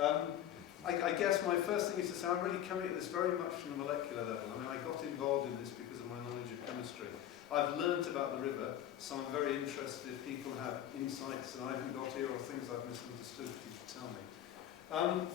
I guess my first thing is to say I'm really coming at this very much from a molecular level. I mean, I got involved in this because of my knowledge of chemistry. I've learnt about the river, so I'm very interested if people have insights that I haven't got here or things I've misunderstood, people tell me.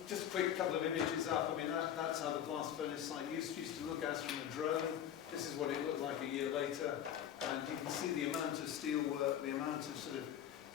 Just a quick couple of images up. I mean, that's how the blast furnace site used to look as from a drone. This is what it looked like a year later. And you can see the amount of steel work, the amount of sort of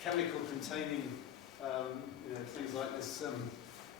chemical containing things like this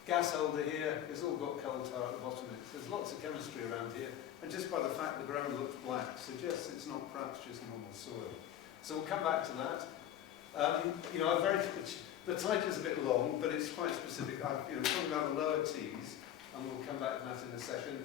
gas holder here. It's all got coal tar at the bottom of it. There's lots of chemistry around here. And just by the fact the ground looks black suggests it's not perhaps just normal soil. So we'll come back to that. The title is a bit long, but it's quite specific. I'm talking about the lower T's, and we'll come back to that in a second.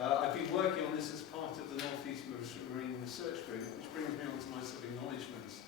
I've been working on this as part of the North East Marine Research Group, which brings me on to my sort of acknowledgements.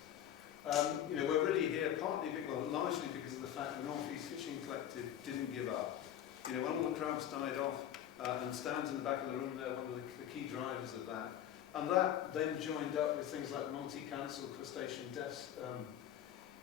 We're really here largely because of the fact the North East Fishing Collective didn't give up. When all the crabs died off, and stands in the back of the room there, one of the key drivers of that. And that then joined up with things like the Multi-Council Crustacean Deaths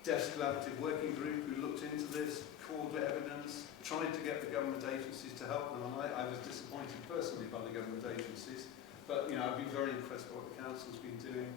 Collaborative Working Group, who looked into this, called the evidence, tried to get the government agencies to help them, and I was disappointed personally by the government agencies, but I've been very impressed by what the council's been doing.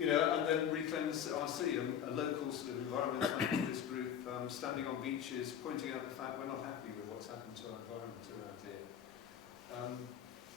And then Reclaim the RC, a local sort of environmental activist group, standing on beaches, pointing out the fact we're not happy with what's happened to our environment around here.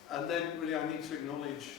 And then really I need to acknowledge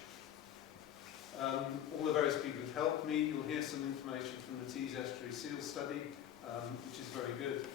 all the various people who've helped me. You'll hear some information from the Tees Estuary Seal study, which is very good.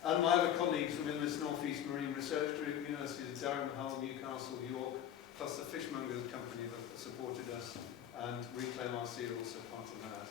And my other colleagues within this North East Marine Research Group, Universities of Durham, Hull, Newcastle, York, plus the Fishmongers Company that supported us, and Reclaim our Seal also part of that.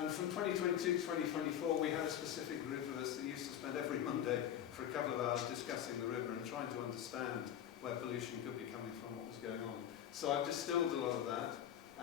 And from 2022 to 2024, we had a specific group of us that used to spend every Monday for a couple of hours discussing the river and trying to understand where pollution could be coming from, what was going on. So I've distilled a lot of that,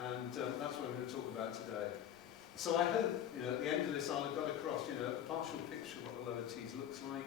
and that's what I'm going to talk about today. So I hope, at the end of this, I'll have got across, a partial picture of what the lower Tees looks like.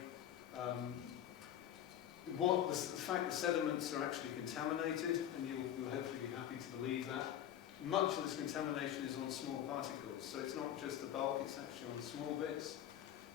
The fact that sediments are actually contaminated, and you'll hopefully be happy to believe that. Much of this contamination is on small particles, so it's not just the bulk, it's actually on the small bits.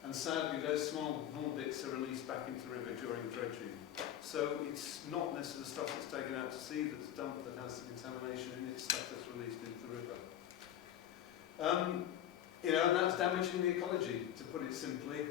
And sadly, those small bits are released back into the river during dredging. So it's not necessarily the stuff that's taken out to sea that's dumped that has the contamination in it, it's stuff that's released into the river. And that's damaging the ecology, to put it simply.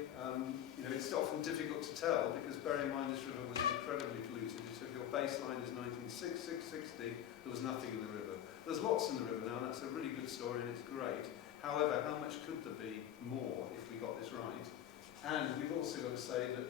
It's often difficult to tell because bear in mind this river was incredibly polluted. So if your baseline is 1960, there was nothing in the river. There's lots in the river now, and that's a really good story and it's great. However, how much could there be more if we got this right? And we've also got to say that,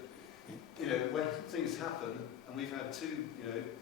when things happen, and we've had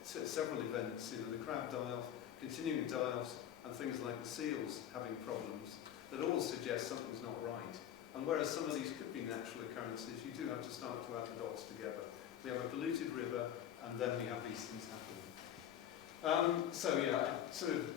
several events, the crab die-off, continuing die-offs, and things like the seals having problems, that all suggest something's not right. And whereas some of these could be natural occurrences, you do have to start to add the dots together. We have a polluted river, and then we have these things happen.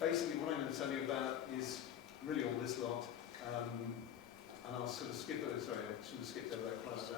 Basically what I'm going to tell you about is really all this lot. And I'll sort of skip over, sorry, I should have skipped over that class.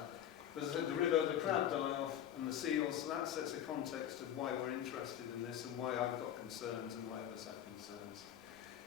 But as I said, the river, the crab die-off, and the seals, so that sets a context of why we're interested in this and why I've got concerns and why others have concerns.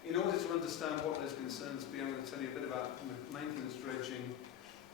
In order to understand what those concerns be, I'm going to tell you a bit about maintenance dredging,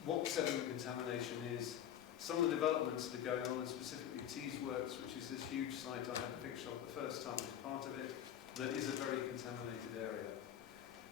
what sediment contamination is, some of the developments that are going on, and specifically Tees Works, which is this huge site I had a picture of the first time as part of it, that is a very contaminated area.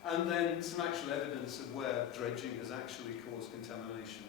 And then some actual evidence of where dredging has actually caused contamination,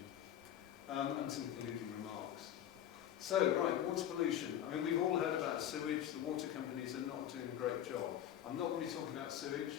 and some concluding remarks. So, right, water pollution. I mean, we've all heard about sewage. The water companies are not doing a great job. I'm not going to be talking about sewage.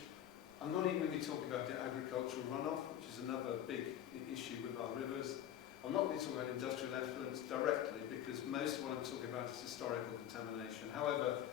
I'm not even going to be talking about the agricultural runoff, which is another big issue with our rivers. I'm not going to talk about industrial effluents directly, because most of what I'm talking about is historical contamination. However,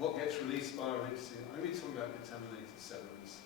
what gets released by our mixing, I'm going to be talking about contaminated sediments.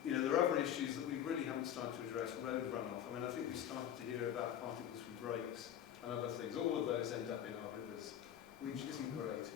There are other issues that we really haven't started to address, road runoff. I mean, I think we started to hear about particles from brakes and other things. All of those end up in our rivers, which isn't great.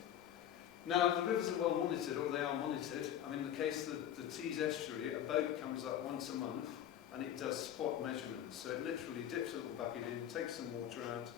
Now, the rivers are well monitored, or they are monitored. I mean, in the case of the Tees Estuary, a boat comes up once a month and it does spot measurements. So it literally dips a little bucket in, takes some water out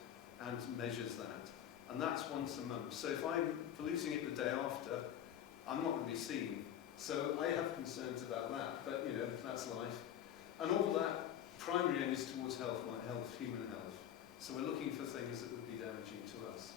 and measures that. And that's once a month. So if I'm polluting it the day after, I'm not going to be seen. So I have concerns about that, but that's life. And all that primary aim is towards health, like health, human health. So we're looking for things that would be damaging to us.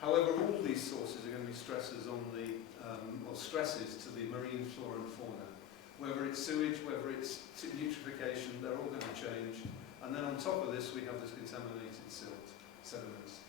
However, all these sources are going to be stresses on the, or stresses to the marine flora and fauna. Whether it's sewage, whether it's eutrophication, they're all going to change. And then on top of this, we have this contaminated silt, sediments.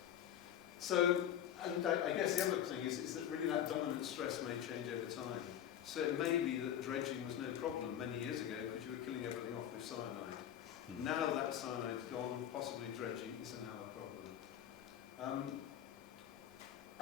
So, and I guess the other thing is that really that dominant stress may change over time. So it may be that dredging was no problem many years ago because you were killing everything off with cyanide. Now that cyanide's gone, possibly dredging is now a problem.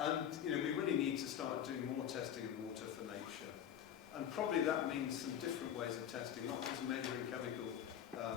And you know, we really need to start doing more testing of water for nature. And probably that means some different ways of testing, not just measuring chemical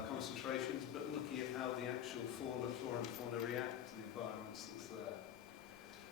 concentrations, but looking at how the actual flora and fauna react to the environments that's there.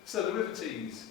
So the river Tees.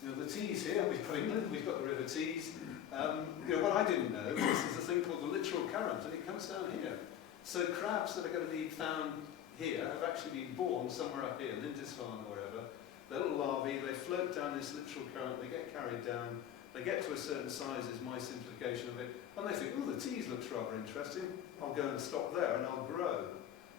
You know, the Tees here, we've got England, we've got the river Tees. You know, what I didn't know is there's a thing called the littoral current, and it comes down here. So crabs that are going to be found here have actually been born somewhere up here, Lindisfarne or wherever. They're little larvae, they float down this littoral current, they get carried down, they get to a certain size is my simplification of it, and they think, oh, the Tees looks rather interesting, I'll go and stop there and I'll grow.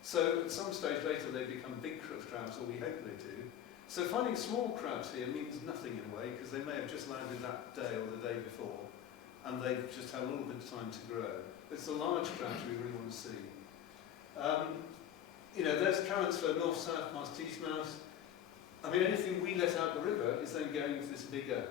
So at some stage later they become big crabs, or we hope they do. So finding small crabs here means nothing in a way, because they may have just landed that day or the day before, and they've just had a little bit of time to grow. It's the large crabs we really want to see. You know, there's currents for north-south past Teesmouth. I mean, anything we let out the river is then going into this bigger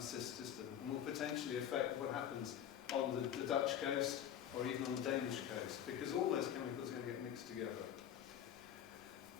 system, and will potentially affect what happens on the Dutch coast or even on the Danish coast, because all those chemicals are going to get mixed together.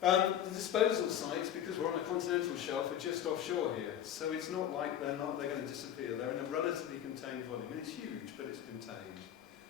The disposal sites, because we're on a continental shelf, are just offshore here, so it's not like they're going to disappear. They're in a relatively contained volume, and it's huge, but it's contained.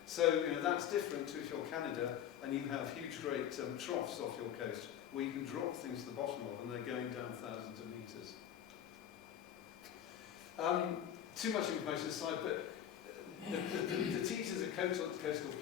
So you know, that's different to if you're Canada and you have huge, great troughs off your coast where you can drop things to the bottom of, and they're going down thousands of metres. Too much information aside, but the Tees is a coastal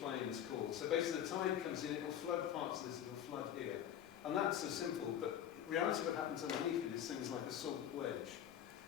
plain, it's called. So basically the tide comes in, it will flood parts of this, it will flood here. And that's so simple, but in reality what happens underneath it is things like a salt wedge.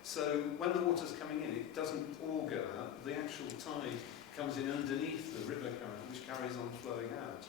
So when the water's coming in, it doesn't all go out, the actual tide comes in underneath the river current, which carries on flowing out.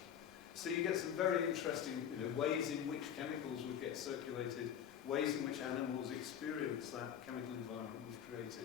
So you get some very interesting ways in which chemicals would get circulated, ways in which animals experience that chemical environment we've created.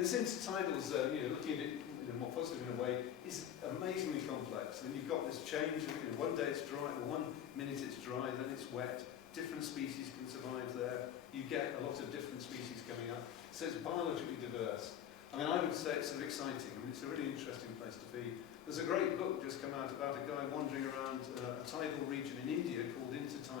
This intertidal zone, looking at it more positive in a way, is amazingly complex. And you've got this change of, one day it's dry, or 1 minute it's dry, then it's wet. Different species can survive there. You get a lot of different species coming up. So it's biologically diverse. I mean, I would say it's sort of exciting. I mean, it's a really interesting place to be. There's a great book just come out about a guy wandering around a tidal region in India called Intertidal.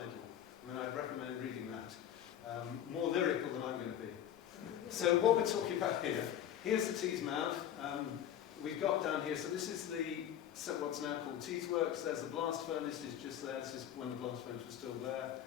I mean, I'd recommend reading that. More lyrical than I'm going to be. So what we're talking about here, here's the Tees mouth. We've got down here, so this is what's now called Tees Works. There's the blast furnace, is just there. This is when the blast furnace was still there.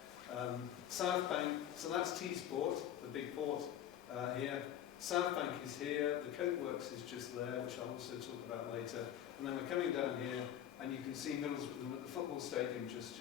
South Bank, so that's Tees Port, the big port here. South Bank is here, the Coke Works is just there, which I'll also talk about later. And then we're coming down here, and you can see Middlesbrough, the football stadium just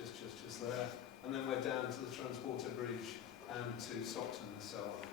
there. And then we're down to the Transporter Bridge and to Stockton and so on.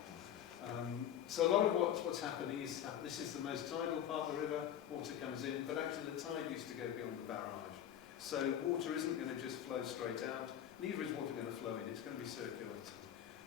So a lot of what's happening is, this is the most tidal part of the river, water comes in, but actually the tide used to go beyond the barrage. So water isn't going to just flow straight out, neither is water going to flow in, it's going to be circulating.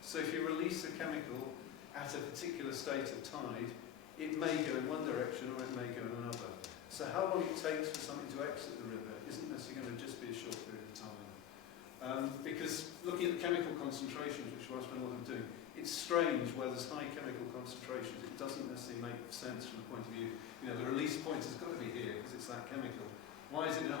So if you release a chemical at a particular state of tide, it may go in one direction or it may go in another. So how long it takes for something to exit the river isn't necessarily going to just be a short period of time. Because looking at the chemical concentrations, which is what I spend a lot of doing, it's strange where there's high chemical concentrations. It doesn't necessarily make sense from the point of view, the release point has got to be here because it's that chemical. Why is it in a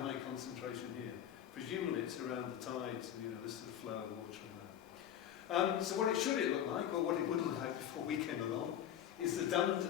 high concentration here? Presumably it's around the tides and this sort of flow of water in there. So what should it look like, or what it would look like before we came along, is the Dredging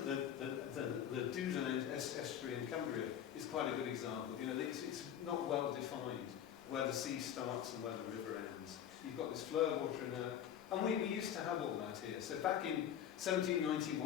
estuary in Cumbria is quite a good example. It's not well defined where the sea starts and where the river ends. You've got this flow of water in there. And we used to have all that here. So back in 1791,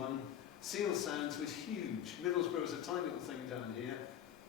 Seal Sands was huge. Middlesbrough was a tiny little thing down here,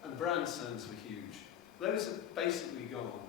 and Brand Sands were huge. Those have basically gone.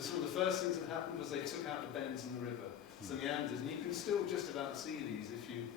Some of the first things that happened was they took out the bends in the river, some meanders, and you can still just about see these if you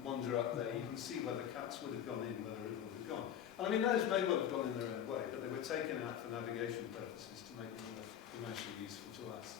wander up there. You can see where the cuts would have gone in, where the river would have gone. And I mean, those may well have gone in their own way, but they were taken out for navigation purposes to make them work. commercially useful to us.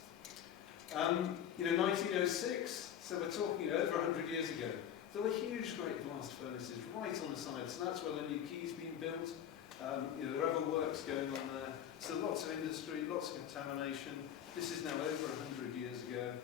1906, so we're talking over 100 years ago. There were huge great blast furnaces right on the side, so that's where the new quay's been built. There are other works going on there. So lots of industry, lots of contamination. This is now over 100 years ago.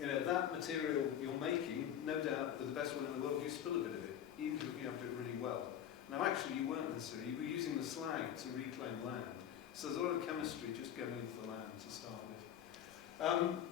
That material you're making, no doubt, with the best one in the world, you spill a bit of it, even if you have to do it really well. Now actually you weren't necessarily, you were using the slag to reclaim land. So there's a lot of chemistry just going into the land to start with.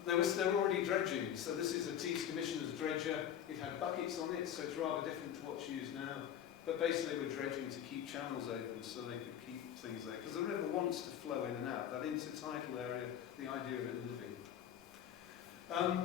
They were already dredging, so this is a Tees Commissioner's dredger. It had buckets on it, so it's rather different to what's used now. But basically they were dredging to keep channels open so they could keep things there. Because the river wants to flow in and out, that intertidal area, the idea of it living.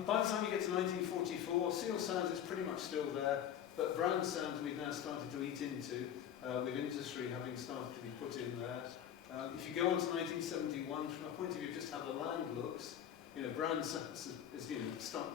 By the time you get to 1944, seal sands is pretty much still there, but brown sands we've now started to eat into, with industry having started to be put in there. If you go on to 1971, from a point of view of just how the land looks, brown sands has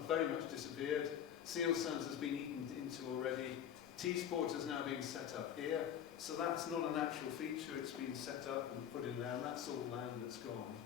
very much disappeared. Seal sands has been eaten into already. T-sport is now being set up here, so that's not a natural feature. It's been set up and put in there, and that's all land that's gone.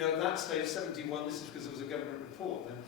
At that stage, 71, this is because there was a government report then.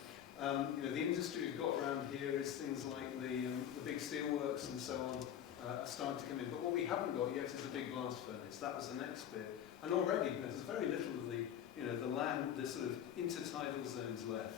The industry we've got around here is things like the big steelworks and so on are starting to come in. But what we haven't got yet is a big blast furnace. That was the next bit. And already there's very little of the land, the sort of intertidal zones left.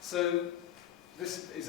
So this is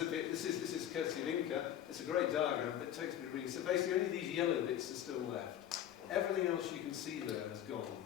courtesy of Inca. It's a great diagram, but it takes a bit of reading. So basically only these yellow bits are still left. Everything else you can see there has gone.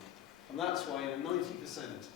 And that's why 90%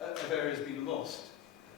of area has been lost.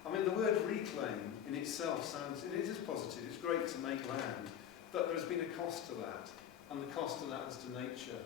I mean, the word reclaim in itself it is positive. It's great to make land, but there has been a cost to that. And the cost of that was to nature.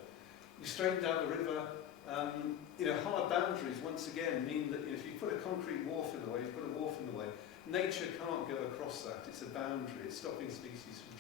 You straighten out the river. Hard boundaries, once again, mean that if you put a concrete wharf in the way, you put a wharf in the way, nature can't go across that. It's a boundary. It's stopping species from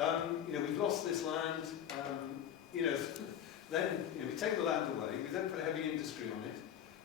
travelling. We've lost this land. Then we take the land away. We then put heavy industry on it.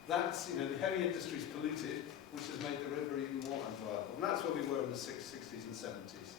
That's the heavy industry is polluted, which has made the river even more unviable. And that's where we were in the 60s and 70s.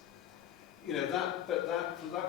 That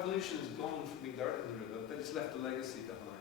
pollution has gone from being direct in the river, but it's left a legacy behind.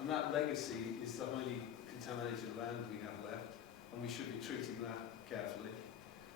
And that legacy is the highly contaminated land we have left, and we should be treating that carefully.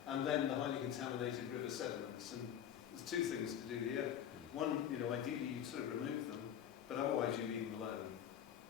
And then the highly contaminated river sediments. And there's two things to do here. One, ideally you'd sort of remove them, but otherwise you leave them alone,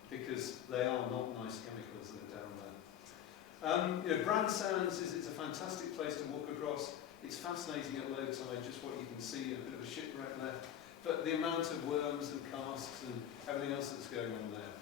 because they are not nice chemicals that are down there. Brand Sands it's a fantastic place to walk across. It's fascinating at low tide, just what you can see, a bit of a shipwreck left, but the amount of worms and casts and everything else that's going on there.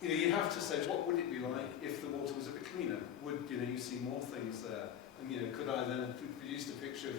You have to say, what would it be like if the water was a bit cleaner? Would you see more things there? And could I then have produced a picture of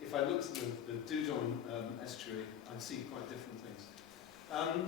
if I looked at the Dudon estuary, I'd see quite different things.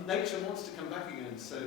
Nature wants to come back again, so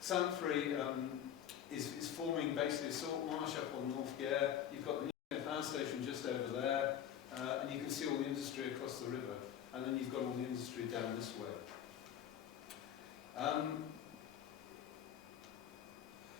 Santry is forming basically a salt marsh up on North Gare. You've got the nuclear power station just over there, and you can see all the industry across the river, and then you've got all the industry down this way.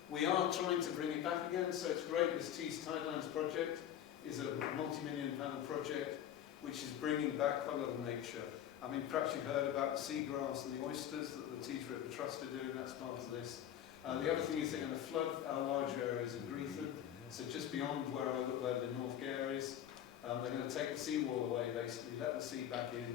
We are trying to bring it back again, so it's great. This Tees Tidelands project is a multi-million-pound project which is bringing back quite a lot of nature. I mean, perhaps you've heard about the seagrass and the oysters that the Tees River Trust are doing. That's part of this. The other thing is they're going to flood our larger areas of Greetham, so just beyond where the North Gare is. They're going to take the seawall away, basically, let the sea back in.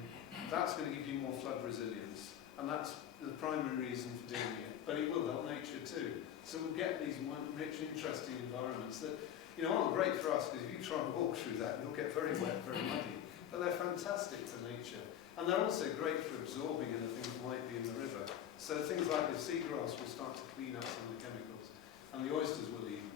That's going to give you more flood resilience, and that's the primary reason for doing it. But it will help nature too. So we'll get these rich, interesting environments that aren't great for us, because if you try and walk through that, you'll get very wet, very muddy. But they're fantastic for nature. And they're also great for absorbing anything that might be in the river. So things like the seagrass will start to clean up some of the chemicals, and the oysters will even.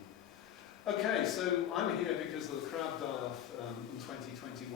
Okay, so I'm here because of the crab die-off in 2021.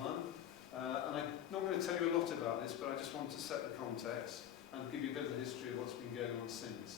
And I'm not going to tell you a lot about this, but I just want to set the context and give you a bit of the history of what's been going on since.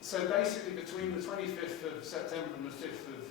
So basically between the 25th of September and the 5th of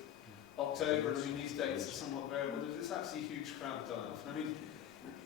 October, I mean these dates are somewhat variable, there's actually a huge crab die-off. I mean,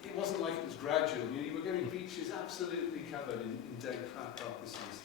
it wasn't like it was gradual. You were getting beaches absolutely covered in dead crab carcasses.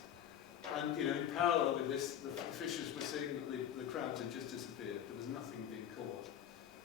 And in parallel with this, the fishers were seeing that the crabs had just disappeared. There was nothing being caught.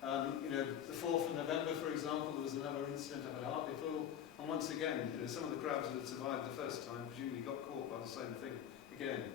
The 4th of November, for example, there was another incident up at Harbour Seal, and And once again, some of the crabs that had survived the first time presumably got caught by the same thing again.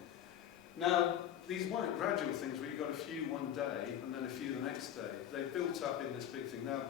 Now, these weren't gradual things where you got a few one day and then a few the next day. They built up in this big thing. Now,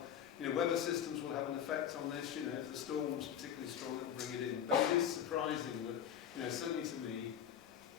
weather systems will have an effect on this. If the storm's particularly strong, it will bring it in. But it is surprising that, certainly to me,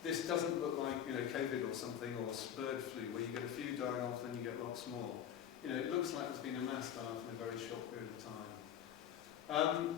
this doesn't look like, COVID or something, or bird flu, where you get a few dying off, then you get lots more. It looks like there's been a mass die-off in a very short period of time.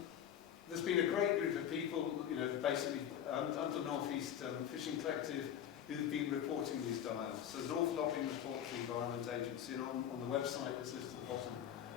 There's been a great group of people, basically under North East Fishing Collective, who've been reporting these die-offs. So there's an awful lot being reported to the Environment Agency, and on the website that's listed at the bottom,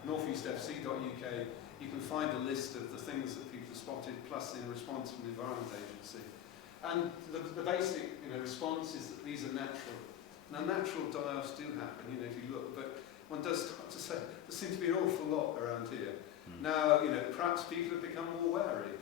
northeastfc.uk, you can find a list of the things that people have spotted, plus in response from the Environment Agency. And the basic response is that these are natural. Now, natural die-offs do happen, if you look, but one does start to say there seems to be an awful lot around here. Now, perhaps people have become more wary.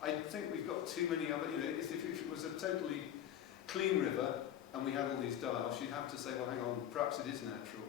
I think we've got too many other, if it was a totally clean river and we had all these die-offs, you'd have to say, well, hang on, perhaps it is natural.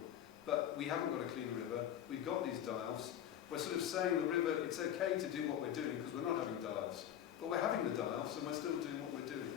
But we haven't got a clean river, we've got these die-offs. We're sort of saying the river, it's okay to do what we're doing because we're not having die-offs. But we're having the die-offs and we're still doing what we're doing.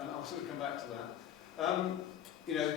And I'll sort of come back to that.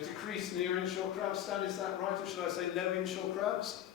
Decrease near inshore crabs, Stan, is that right? Or should I say no inshore crabs?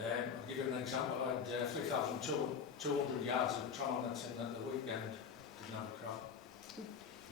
I'll give you an example. I had 3,200 yards of trawl nets in at the weekend. Didn't have a crab.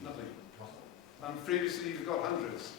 Nothing. And previously you've got hundreds.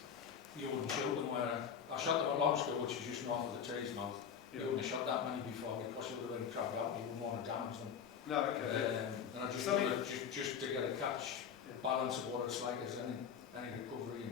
You wouldn't shoot them where I shot them at Longskow, which is just north of the Tees mouth. You wouldn't have shot that many before because it would have been crabbed out and you wouldn't want to damage them. No, okay. And I just wanted just to get a catch, balance of what it's like as any recovery.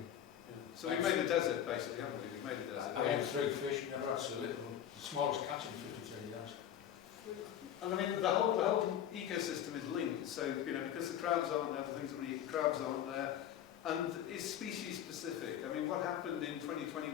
So we've made a desert basically, haven't we? We've made a desert. I had 3 fish, never had so little. The smallest catch in 53 years. And I mean, the whole ecosystem is linked. So, because the crabs aren't there, the things that we eat, crabs aren't there. And it's species specific. I mean, what happened in 2021,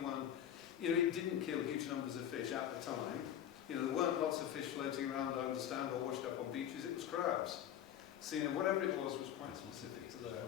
it didn't kill huge numbers of fish at the time. There weren't lots of fish floating around, I understand, or washed up on beaches. It was crabs. So, whatever it was quite specific to there.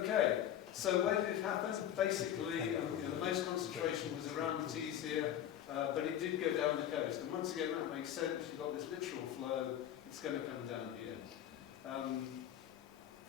Okay, so where did it happen? Basically, the most concentration was around the Tees here, but it did go down the coast. And once again, that makes sense. You've got this literal flow. It's going to come down here.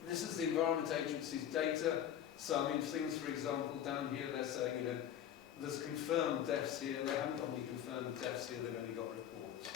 This is the Environment Agency's data. So, things, for example, down here, they're saying, there's confirmed deaths here. They haven't got any confirmed deaths here. They've only got reports.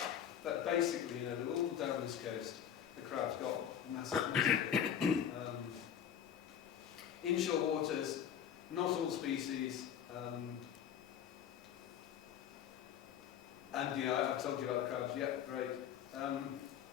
But basically, they're all down this coast. The crabs got massive. Inshore waters, not all species. And I've told you about the crabs. Yep, great.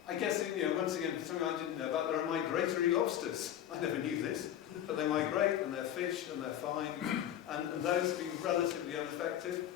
I guess, once again, something I didn't know about, there are migratory lobsters. I never knew this. But they migrate and they're fish and they're fine. And those have been relatively unaffected.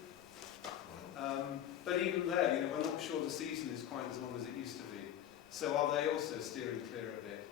But even there, we're not sure the season is quite as long as it used to be. So are they also steering clear a bit?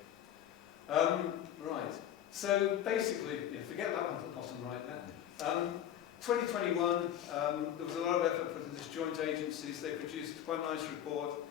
Right. So basically, forget that one at the bottom right there. 2021, there was a lot of effort put into this joint agencies. They produced quite a nice report.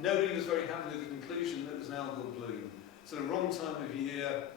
Nobody was very happy with the conclusion that it was an algal bloom. So the wrong time of year,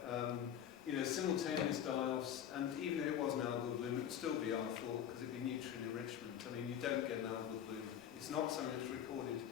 simultaneous die-offs, and even if it was an algal bloom, it would still be our fault because it'd be nutrient enrichment. You don't get an algal bloom. It's not something that's recorded.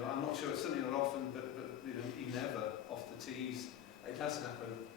I'm not sure, it's certainly not often, but even ever off the Tees. It has happened.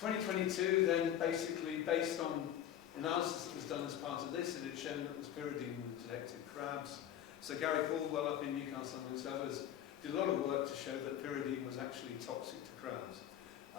2022 then, basically based on analysis that was done as part of this, it had shown that it was pyridine detected crabs. So Gary Caldwell up in Newcastle amongst others did a lot of work to show that pyridine was actually toxic to crabs.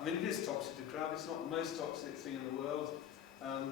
It is toxic to crab, it's not the most toxic thing in the world,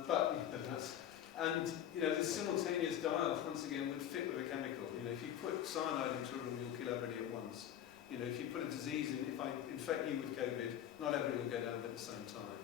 but that's, and the simultaneous die-off once again would fit with a chemical. If you put cyanide into a room, you'll kill everybody at once. If you put a disease in, if I infect you with COVID, not everybody will go down at the same time.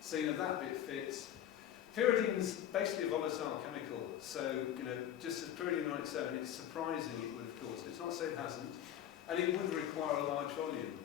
So, that bit fits. Pyridine's basically a volatile chemical. So, just as pyridine on its own, it's surprising it would have caused it. It's not to say it hasn't. And it would require a large volume.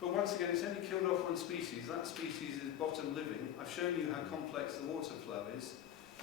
But once again, it's only killed off one species. That species is bottom living. I've shown you how complex the water flow is.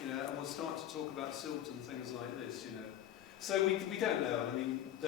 And we'll start to talk about silt and things like this, So we don't know. The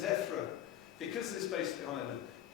DEFRA, because this basically,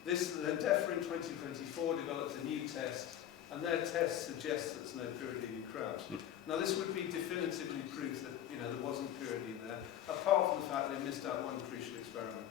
the DEFRA in 2024 developed a new test, and their test suggests there's no pyridine in crabs. Now this would be definitively proof that there wasn't pyridine there, apart from the fact they missed out one crucial experiment.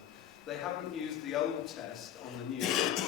they haven't used the old test on the new crabs.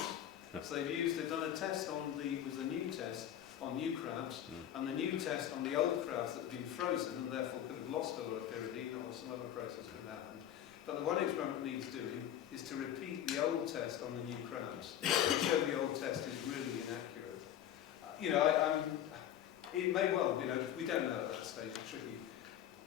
So they've done a test on was a new test on new crabs, and the new test on the old crabs that have been frozen and therefore could have lost a lot of pyridine or some other process could have happened. But the one experiment needs doing is to repeat the old test on the new crabs to show the old test is really inaccurate. It may well, we don't know at that stage, it's tricky.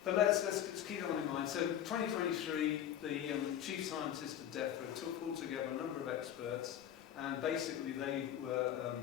But let's keep that one in mind. So 2023, the chief scientist of DEFRA pulled together a number of experts, and basically they were,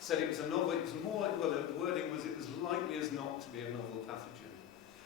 said it was a novel, it was more, well, the wording was it was likely as not to be a novel pathogen.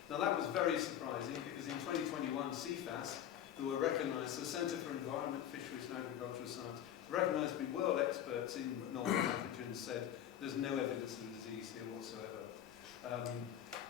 Now that was very surprising because in 2021 CFAS, who were recognised, the Centre for Environment, Fisheries and Agricultural Science, recognised to be world experts in novel pathogens, said there's no evidence of disease here whatsoever.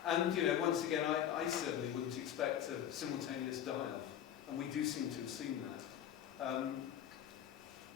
And once again, I certainly wouldn't expect a simultaneous die-off, and we do seem to have seen that.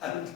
And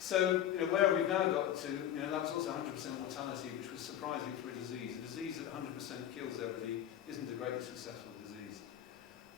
so, where have we now got to? That was also 100% mortality, which was surprising for a disease. A disease that 100% kills everybody isn't a greatly successful disease.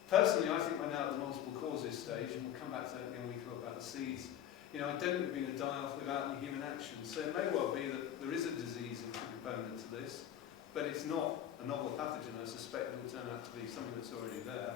Personally, I think we're now at the multiple causes stage, and we'll come back to that when we talk about the seeds. I don't think there's been a die-off without any human action. So it may well be that there is a disease component to this, but it's not a novel pathogen. I suspect it will turn out to be something that's already there.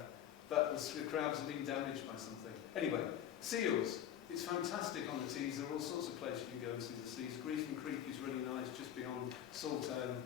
But the crabs have been damaged by something. Anyway, seals. It's fantastic on the Tees. There are all sorts of places you can go and see the seas. Griefin Creek is really nice, just beyond Saltholme.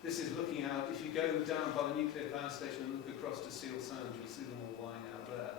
This is looking out. If you go down by the nuclear power station and look across to Seal Sound, you'll see them all lying out there.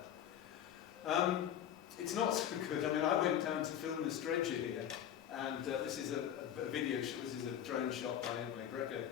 It's not so good. I went down to film this dredger here, and this is a video shot. This is a drone shot by Greco.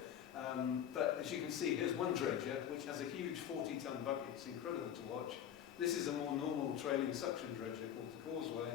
But as you can see, here's one dredger which has a huge 40-ton bucket. It's incredible to watch. This is a more normal trailing suction dredger called the Causeway,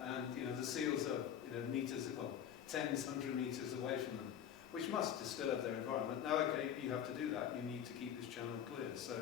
and the seals are meters, well, tens, 100 meters away from them, which must disturb their environment. Now, okay, you have to do that. You need to keep this channel clear. So,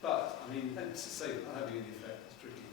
to say that having any effect is tricky.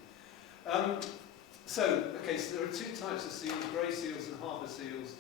So there are two types of seals: grey seals and harbour seals.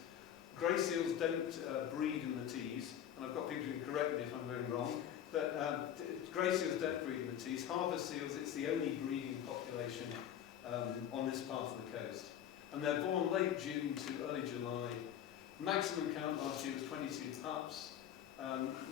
Grey seals don't breed in the Tees, and I've got people who can correct me if I'm going wrong. But grey seals don't breed in the Tees. Harbour seals, it's the only breeding population on this part of the coast. And they're born late June to early July. Maximum count last year was 22 pups.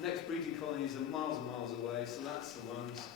Next breeding colonies are miles and miles away, so that's the ones.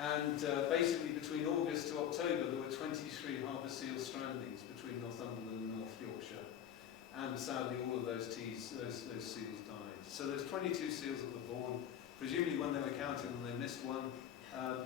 And basically between August to October there were 23 harbour seal strandings between Northumberland and North Yorkshire. And sadly all of those seals died. So there's 22 seals that were born. Presumably when they were counting them, they missed one.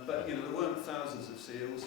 But there weren't thousands of seals.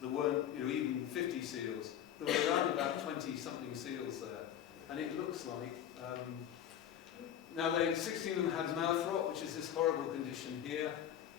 There weren't even 50 seals. There were around about 20-something seals there. And it looks like... now, 16 of them had mouth rot, which is this horrible condition here.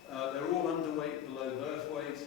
They're all underweight, below birth weight.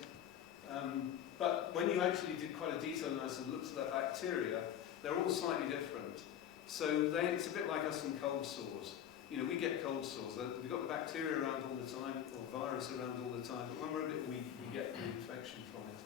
But when you actually did quite a detailed analysis and looked at their bacteria, they're all slightly different. So it's a bit like us in cold sores. We get cold sores. We've got the bacteria around all the time, or virus around all the time, but when we're a bit weak, we get an infection from it.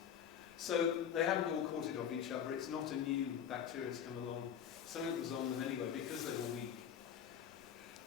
So they haven't all caught it off each other. It's not a new bacteria that's come along. Something was on them anyway, because they were weak.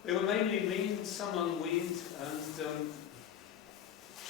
They were mainly weaned, some unweaned, and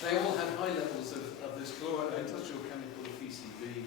they all had high levels of this industrial chemical PCB.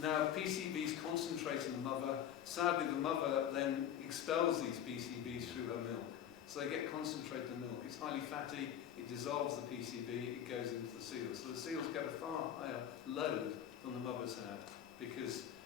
Now, PCBs concentrate in the mother. Sadly, the mother then expels these PCBs through her milk. So they get concentrated in the milk. It's highly fatty, it dissolves the PCB, it goes into the seals. So the seals get a far higher load than the mothers had.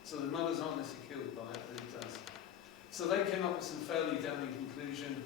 So the mothers aren't necessarily killed by it, but it does. So they came up with some fairly damning conclusion.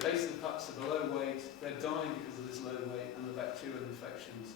Basically the pups are below weight, they're dying because of this low weight and the bacterial infections.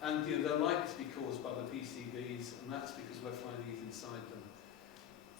And they're likely to be caused by the PCBs, and that's because we're finding it inside them.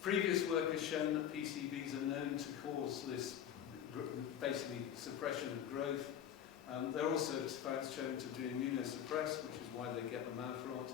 Previous work has shown that PCBs are known to cause this, basically, suppression of growth. They're also shown to do immunosuppress, which is why they get the mouth rot.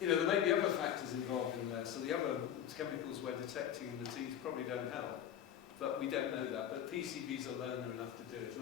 There may be other factors involved in there, so the other chemicals we're detecting in the teeth probably don't help, but we don't know that. But PCBs alone are enough to do it.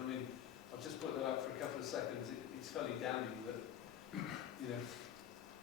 I'll just put that up for a couple of seconds. It's fairly damning that,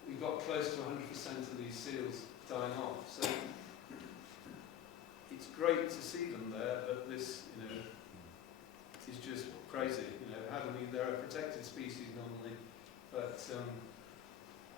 we've got close to 100% of these seals dying off. So it's great to see them there, but this, is just crazy. They're a protected species normally, But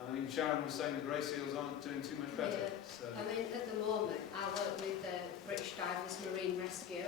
I mean, Sharon was saying the grey seals aren't doing too much better. Yeah. So. I mean, at the moment, I work with the British Divers Marine Rescue,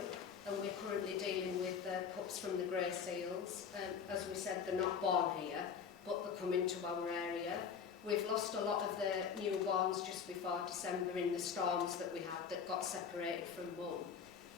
and we're currently dealing with the pups from the grey seals. As we said, they're not born here, but they're coming to our area. We've lost a lot of the newborns just before December in the storms that we had that got separated from mum.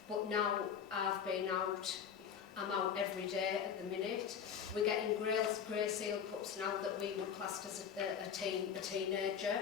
But now I've been out, I'm out every day at the minute. We're getting grey seal pups now that we would class as a teenager.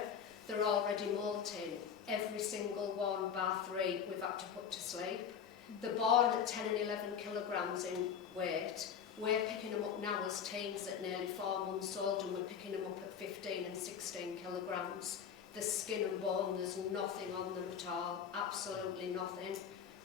They're already molting. Every single one, bar 3, we've had to put to sleep. They're born at 10 and 11 kilograms in weight. We're picking them up now as teens at nearly 4 months old, and we're picking them up at 15 and 16 kilograms. The skin and bone, there's nothing on them at all, absolutely nothing.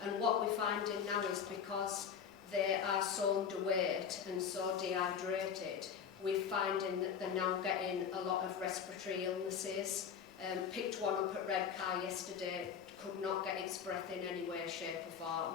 And what we're finding now is because they are so underweight and so dehydrated, we're finding that they're now getting a lot of respiratory illnesses. Picked one up at Redcar yesterday, could not get its breath in any way, shape or form.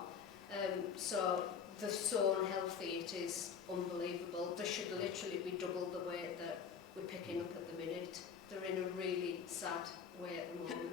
So they're so unhealthy, it is unbelievable. They should literally be double the weight that we're picking up at the minute. They're in a really sad way at the moment.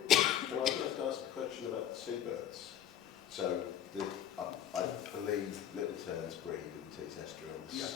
Well, I'd like to ask a question about seabirds. So, I believe little terns breed with the T-tester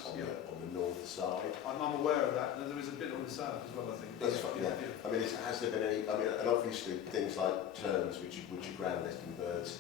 on the north side. I'm aware of that. There is a bit on the south as well, I think. That's right, yeah. I mean, has there been any, and obviously things like terns, which are ground nesting birds,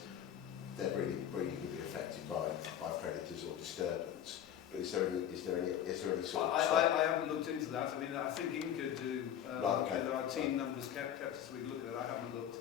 their breeding can be affected by predators or disturbance. But is there any sort of... I haven't looked into that. I mean, I think Inca do. Right, okay. There are team numbers kept as we look at it. I haven't looked.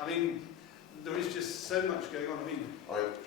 I mean, there is just so much going on. I mean,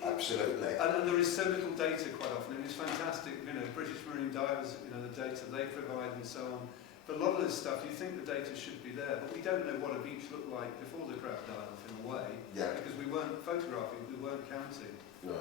absolutely. And there is so little data quite often. And it's fantastic, you know, British Marine Divers, you know, the data they provide and so on. But a lot of this stuff, you think the data should be there, but we don't know what a beach looked like before the crab died off in a way. Yeah. Because we weren't photographing, we weren't counting. No.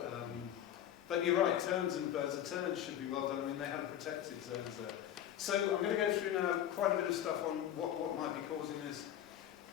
But you're right, terns and birds of terns should be well done. I mean, they have protected zones there. So I'm going to go through now quite a bit of stuff on what might be causing this.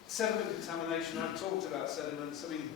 Sediment contamination, I've talked about sediments. I mean,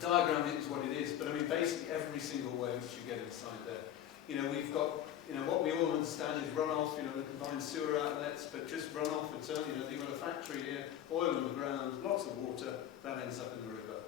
diagram is what it is, but I mean, basically every single way which you get inside there. You know, we've got, you know, what we all understand is runoff, you know, the combined sewer outlets, but just runoff in turn, you know, you've got a factory here, oil on the ground, lots of water, that ends up in the river.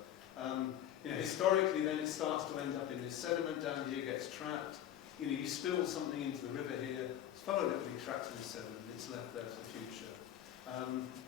You know, historically then it starts to end up in this sediment down here, gets trapped. You know, you spill something into the river here, it's followed up, being trapped in the sediment, it's left there for the future.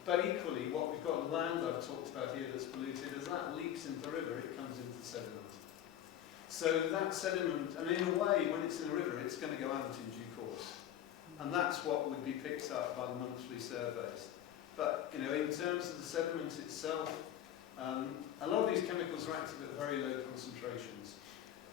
But equally, what we've got land I've talked about here that's polluted, as that leaks into the river, it comes into the sediment. So that sediment, and in a way, when it's in the river, it's going to go out in due course. And that's what would be picked up by the monthly surveys. But, you know, in terms of the sediment itself, a lot of these chemicals are active at very low concentrations.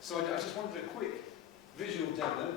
So I just wanted a quick visual demo.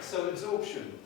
So absorption.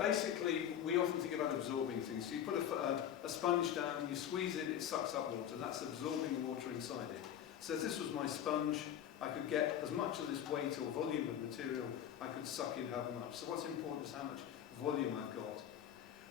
Basically, we often think about absorbing things. So you put a sponge down, you squeeze it, it sucks up water. That's absorbing the water inside it. So if this was my sponge, I could get as much of this weight or volume of material, I could suck in however much. So what's important is how much volume I've got.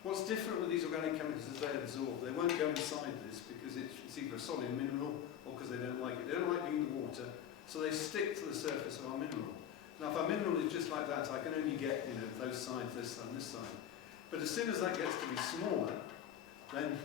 What's different with these organic chemicals is they absorb. They won't go inside this because it's either a solid mineral or because they don't like it. They don't like being in the water, so they stick to the surface of our mineral. Now, if our mineral is just like that, I can only get, you know, those sides, this side, this side. But as soon as that gets to be smaller, then,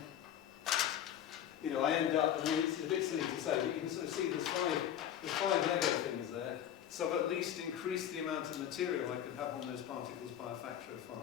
you know, I end up, I mean, it's a bit silly to say, but you can sort of see there's five Lego things there. So I've at least increased the amount of material I could have on those particles by a factor of 5.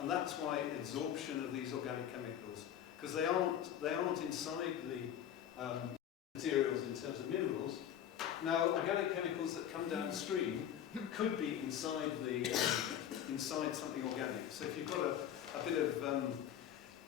And that's why absorption of these organic chemicals, because they aren't inside the materials in terms of minerals. Now, organic chemicals that come downstream could be inside inside something organic. So if you've got a bit of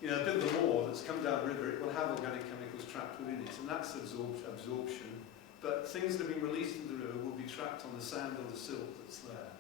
you know, a bit of the moor that's come down river, it will have organic chemicals trapped within it, and that's absorption. But things that have been released into the river will be trapped on the sand or the silt that's there.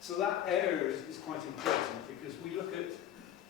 So that area is quite important, because we look at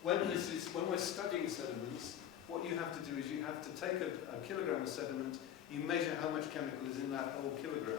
when we're studying sediments, what you have to do is you have to take a kilogram of sediment, you measure how much chemical is in that whole kilogram.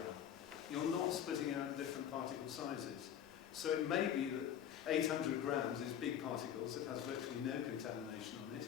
You're not splitting out different particle sizes. So it may be that 800 grams is big particles that has virtually no contamination on it,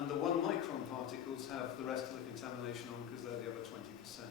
and the 1 micron particles have the rest of the contamination on because they're the other 20%.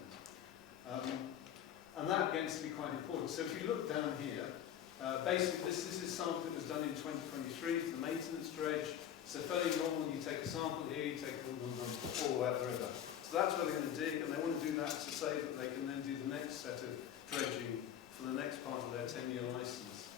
And that gets to be quite important. So if you look down here, Basically, this is sample that was done in 2023 for the maintenance dredge. So fairly normal, you take a sample here, you take all the way up the river. So that's where they're going to dig, and they want to do that to say that they can then do the next set of dredging for the next part of their 10-year licence.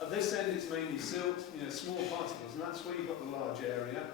At this end, it's mainly silt, small particles, and that's where you've got the large area.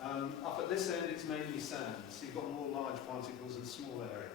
Up at this end, it's mainly sand, so you've got more large particles and small area.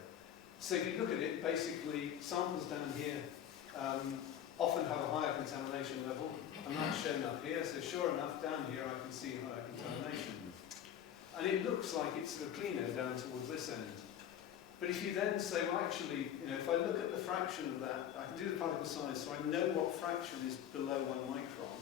So if you look at it, basically, samples down here often have a higher contamination level, and that's shown up here. So sure enough, down here I can see higher contamination. And it looks like it's sort of cleaner down towards this end. But if you then say, well actually, if I look at the fraction of that, I can do the particle size, so I know what fraction is below 1 micron.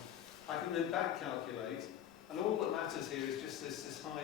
I can then back calculate, and all that matters here is just this high.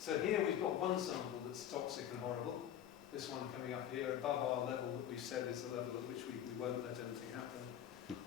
So here we've got one sample that's toxic and horrible. This one coming up here above our level that we've said is the level at which we won't let anything happen.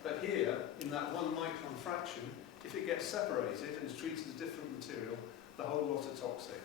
But here, in that 1 micron fraction, if it gets separated and is treated as different material, the whole lot are toxic.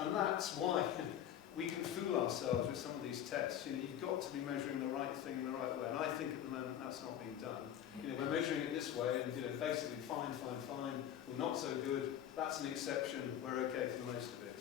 And that's why we can fool ourselves with some of these tests. You've got to be measuring the right thing in the right way. And I think at the moment that's not being done. We're measuring it this way, and basically fine, we're not so good. That's an exception. We're okay for most of it.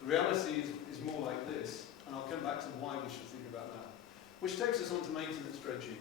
The reality is more like this, and I'll come back to why we should think about that. Which takes us on to maintenance dredging.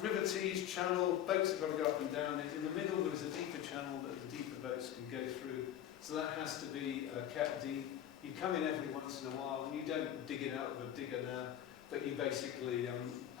River Tees, channel, boats have got to go up and down it. In the middle there is a deeper channel that the deeper boats can go through, so that has to be kept deep. You come in every once in a while, and you don't dig it out of a digger now, but you basically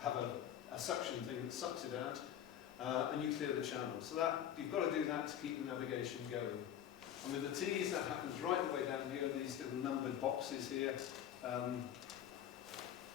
have a suction thing that sucks it out, and you clear the channel. So that you've got to do that to keep the navigation going. And with the T's, that happens right the way down here, these little numbered boxes here. And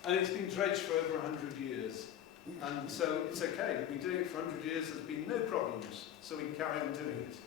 it's been dredged for over 100 years. And so it's okay. We've been doing it for 100 years, there's been no problems, so we can carry on doing it.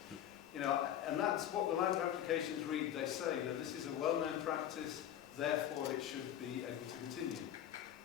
And that's what the land applications read. They say that this is a well-known practice, therefore it should be able to continue.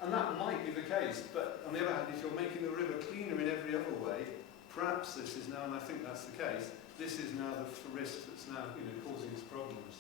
And that might be the case, but on the other hand, if you're making the river cleaner in every other way, perhaps this is now, and I think that's the case, this is now the risk that's now causing us problems.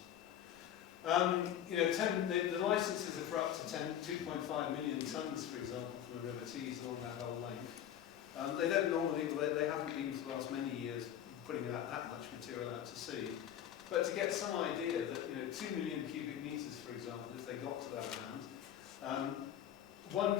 The licences are for up to 2.5 million tonnes, for example, from the River Tees along that whole length. They don't normally, they haven't been for the last many years putting out that much material out to sea. But to get some idea that 2 million cubic metres, for example, if they got to that amount, 1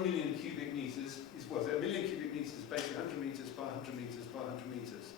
million cubic metres is what? A million cubic metres is basically 100 metres by 100 metres by 100 metres.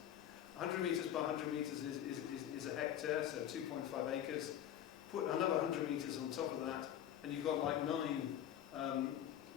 100 metres by 100 metres is a hectare, so 2.5 acres. Put another 100 metres on top of that, and you've got like nine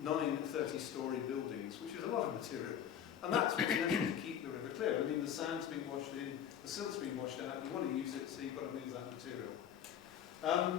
30-storey buildings, which is a lot of material. And that's what's necessary to keep the river clear. I mean, the sand's been washed in, the silt's been washed out, you want to use it, so you've got to move that material.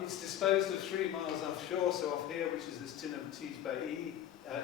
It's disposed of 3 miles offshore, so off here, which is this Tees Bay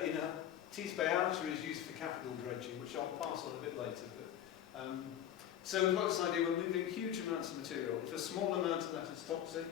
inner. Tees Bay outer is used for capital dredging, which I'll pass on a bit later. But, so we've got this idea, we're moving huge amounts of material. If a small amount of that is toxic,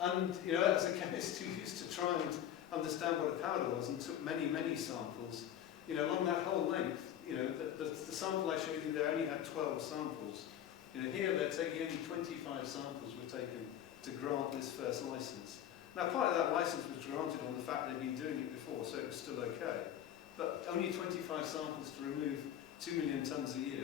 and as a chemist who used to try and understand what a powder was and took many samples, along that whole length, the sample I showed you there only had 12 samples. Here they're taking only 25 samples were taken to grant this first licence. Now part of that licence was granted on the fact they'd been doing it before, so it was still okay. But only 25 samples to remove 2 million tonnes a year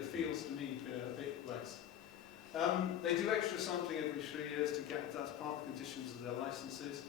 feels to me a bit less. They do extra sampling every 3 years to get, that's part of the conditions of their licences.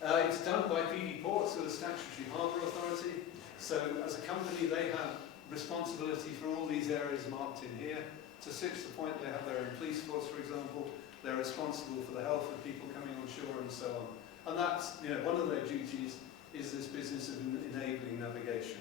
It's done by PD Ports, so the statutory harbour authority. So as a company, they have responsibility for all these areas marked in here. To such the point they have their own police force, for example. They're responsible for the health of people coming on shore and so on. And that's, one of their duties is this business of enabling navigation.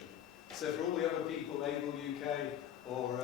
So for all the other people, Able UK or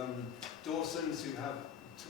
Dawson's who have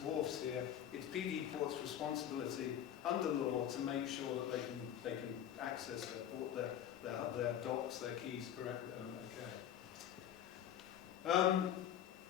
wharfs here, it's PD Port's responsibility under law to make sure that they can access their port, their docks, their quays correctly.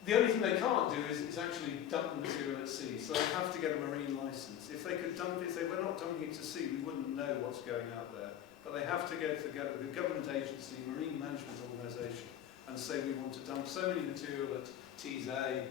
The only thing they can't do is actually dump the material at sea, so they have to get a marine licence. If they could dump it, if they were not dumping it to sea, we wouldn't know what's going out there. But they have to go to the government agency, marine management organisation, and say we want to dump so many material at Tees A,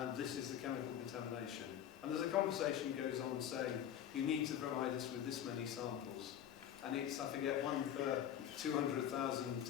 and this is the chemical contamination. And there's a conversation goes on saying, you need to provide us with this many samples. and it's, I forget, 1 per 200,000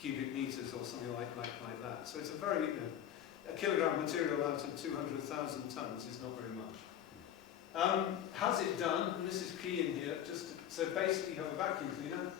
cubic metres or something like that. So it's a very, a kilogram of material out of 200,000 tonnes is not very much. Has it done, and this is key in here, so basically you have a vacuum cleaner,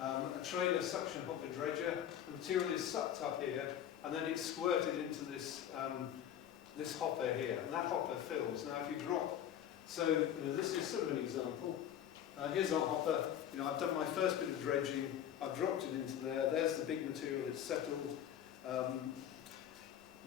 a trailer suction hopper dredger, the material is sucked up here, and then it's squirted into this this hopper here, and that hopper fills. Now if you drop, so this is sort of an example. Here's our hopper. I've done my first bit of dredging, I've dropped it into there, there's the big material, it's settled.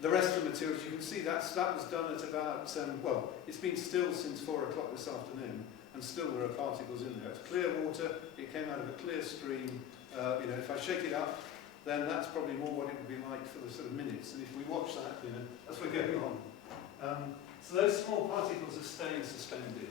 The rest of the materials, you can see that was done at about, well, it's been still since 4 o'clock this afternoon, and still there are particles in there. It's clear water, it came out of a clear stream. If I shake it up, then that's probably more what it would be like for the sort of minutes. And if we watch that, as we're going on. So those small particles are staying suspended.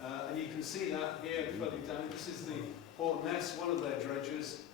And you can see that here flooding down. This is the Port Ness, one of their dredgers,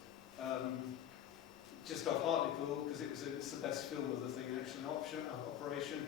just off Hartlepool, because it's the best film of the thing, actually, operation.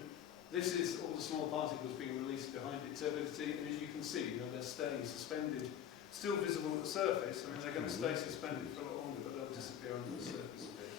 This is all the small particles being released behind its turbidity, and as you can see, they're staying suspended, still visible at the surface. I mean, they're going to stay suspended for a lot longer, but they'll disappear under the surface a bit.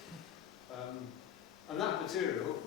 And that material,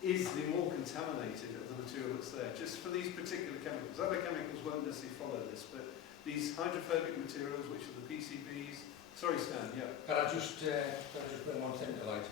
is the more contaminated of the material that's there, just for these particular chemicals. Other chemicals won't necessarily follow this, but these hydrophobic materials, which are the PCBs. Sorry, Stan, yeah. Can I just bring one thing to light?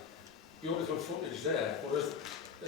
Beautiful footage there, but as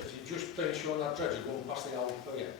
you just been showing that dredger going past the old pier,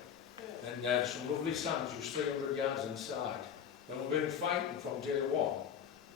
and some lovely sands just 300 yards inside. And we've been fighting from day one.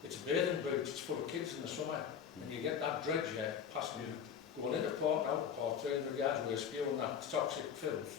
It's a bathing beach, it's full of kids in the summer, and you get that dredger passing you, going into port and out of port, 300 yards away, spewing that toxic filth,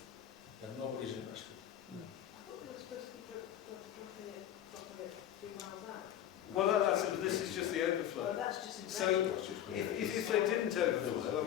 and nobody's interested. I thought they were supposed to be dropping it 3 miles out. Well, that's it, but this is just the overflow. Well, that's just So, if they didn't overflow,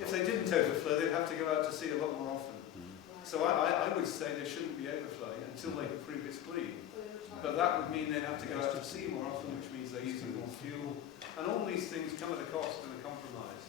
if they didn't overflow, they'd have to go out to sea a lot more often. So I would say they shouldn't be overflowing until they can prove it's clean. But that would mean they'd have to go out to sea more often, which means they're using more fuel. And all these things come at a cost and a compromise.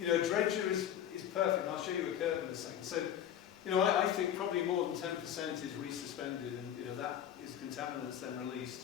Dredger is perfect, and I'll show you a curve in a second. So, I think probably more than 10% is resuspended, and that is contaminants then released.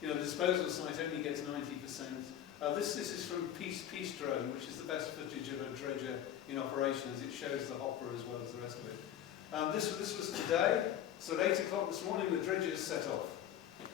The disposal site only gets 90%. This is from Peace Drone, which is the best footage of a dredger in operation, as it shows the hopper as well as the rest of it. This was today, so at 8 o'clock this morning the dredger is set off.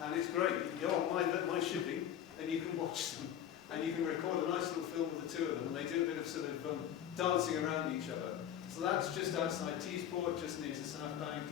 And it's great, you can go on my shipping and you can watch them. And you can record a nice little film of the two of them, and they do a bit of sort of dancing around each other. So that's just outside Teesport, just near to South Bank,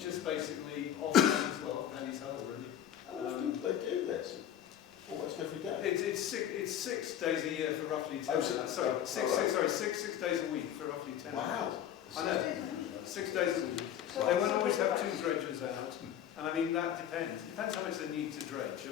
just basically off Penny's Hull, really. How often do they do this? Almost every day? It's 6 days a year for roughly 10 hours. Six days a week for roughly 10 hours. Wow. I know, 6 days a week. They won't always have 2 dredgers out, and that depends. It depends how much they need to dredge.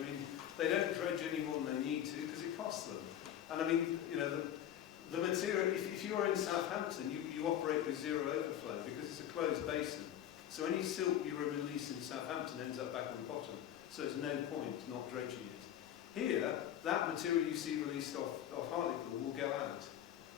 They don't dredge any more than they need to because it costs them. And the material, if you're in Southampton, you operate with zero overflow because it's a closed basin. So any silt you release in Southampton ends up back on the bottom. So there's no point not dredging it. Here, that material you see released off Hartlepool will go out.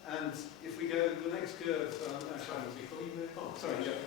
And if we go the next curve, before you move on, sorry, yeah.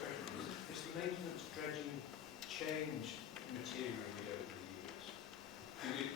Is the maintenance dredging changed materially over the years?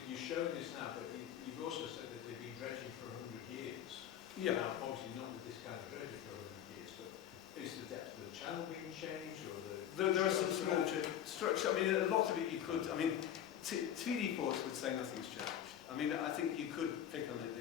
You show this now, but you've also said that they've been dredging for 100 years. Yeah. Now, obviously not with this kind of dredging for 100 years, but is the depth of the channel being changed, or There are some small structure. A lot of it you could. TD ports would say nothing's changed. I think you could pick on it.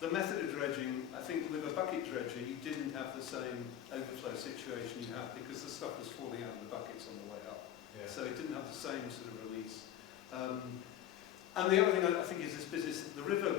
The method of dredging, I think with a bucket dredger, you didn't have the same overflow situation you have because the stuff was falling out of the buckets on the way up. Yeah. So it didn't have the same sort of release. And the other thing I think is this business, the river,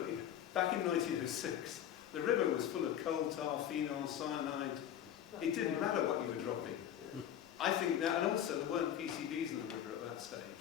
back in 1906, the river was full of coal tar, phenol, cyanide. It didn't matter what you were dropping. I think now, and also there weren't PCBs in the river at that stage.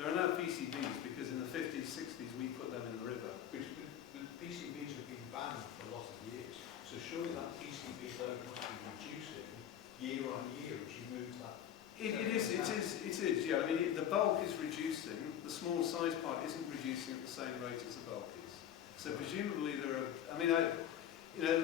There are now PCBs because in the 50s, 60s we put them in the river. Which the PCBs have been banned for a lot of years. So surely that PCB load must be reducing year on year as you move that. It is, yeah. The bulk is reducing. The small size part isn't reducing at the same rate as the bulk is. So presumably there are, a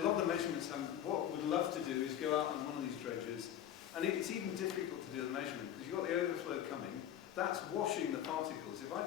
lot of the measurements, what we'd love to do is go out on one of these dredgers, and it's even difficult to do the measurement because you've got the overflow coming. that's washing the particles. If I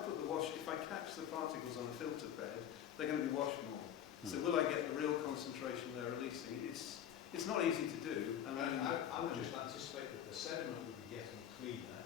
catch the particles on a filter bed, they're going to be washed more. So will I get the real concentration they're releasing? It's not easy to do. I would just anticipate that the sediment would be getting cleaner.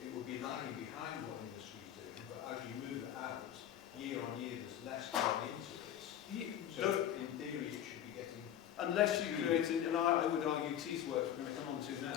It would be lagging behind what industry is doing, but as you move it out, year on year, there's less going into it. So in theory, it should be getting... Unless you create it, and I would argue T's work, we're going to come on to now,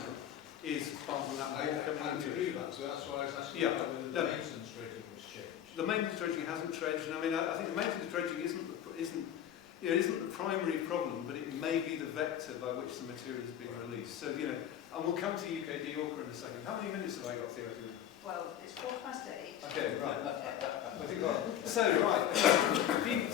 is part of that more coming into it. agree with that, so that's why I was asking about whether the maintenance dredging was changed. The maintenance dredging hasn't dredged, and I mean, I think the maintenance dredging isn't the primary problem, but it may be the vector by which the material is being released. So, and we'll come to UK Yorker in a second. How many minutes have I got, theoretically? Well, it's 8:15. Okay, right. I think so, right.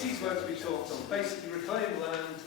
T's works we talked on. Basically, reclaimed land,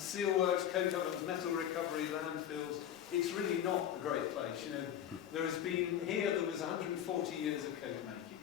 seal works, coke ovens, metal recovery, landfills. It's really not a great place. There was 140 years of coke making.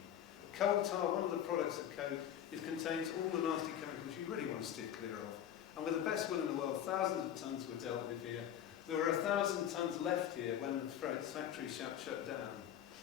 Coal tar, one of the products of coke, it contains all the nasty chemicals you really want to steer clear of. And with the best will in the world, thousands of tons were dealt with here. There were 1,000 tons left here when the factory shut down.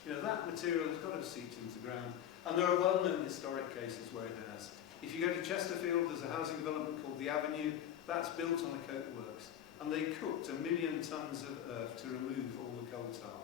That material has got to seep into the ground. And there are well-known historic cases where it has. If you go to Chesterfield, there's a housing development called The Avenue. That's built on a coke works. And they cooked 1 million tons of earth to remove all the coal tar.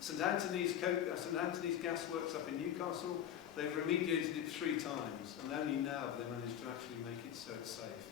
St Anthony's gasworks up in Newcastle, they've remediated it 3 times, and only now have they managed to actually make it so it's safe.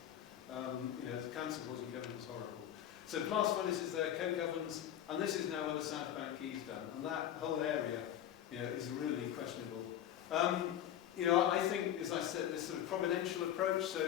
The cancer-causing chemicals horrible. So blast furnaces there, coke ovens, and this is now where the South Bank Quay's done, and that whole area, is really questionable. I think, as I said, this sort of providential approach. So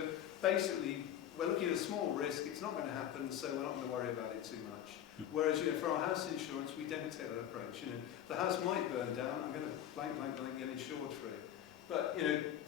basically, we're looking at a small risk. It's not going to happen, so we're not going to worry about it too much. Whereas, for our house insurance, we don't take that approach. The house might burn down. I'm going to blank get insured for it. But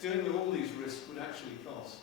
dealing with all these risks would actually cost.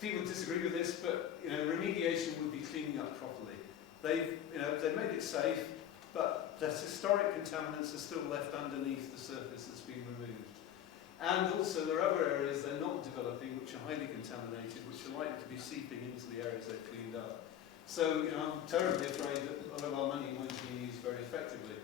People disagree with this, but remediation would be cleaning up properly. They've made it safe, but the historic contaminants are still left underneath the surface that's been removed. And also there are other areas they're not developing which are highly contaminated, which are likely to be seeping into the areas they've cleaned up. So I'm terribly afraid that a lot of our money won't be used very effectively.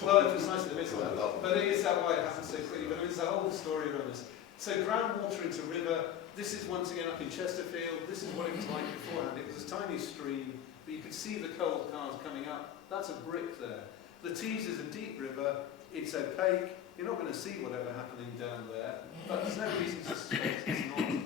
Well, it's nice to admit that, but it is that way it happens so quickly. But there's a whole story around this. So groundwater into river, this is once again up in Chesterfield. This is what it was like beforehand. It was a tiny stream, but you could see the coal cars coming up. That's a brick there. The Tees is a deep river. It's opaque. You're not going to see whatever happening down there, but there's no reason to suspect it's not.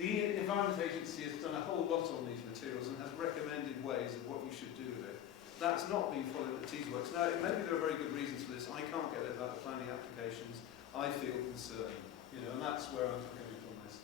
The Environment Agency has done a whole lot on these materials and has recommended ways of what you should do with it. That's not been followed at Tees works. Now, maybe there are very good reasons for this. I can't get it about the planning applications. I feel concerned, and that's where I'm coming from this.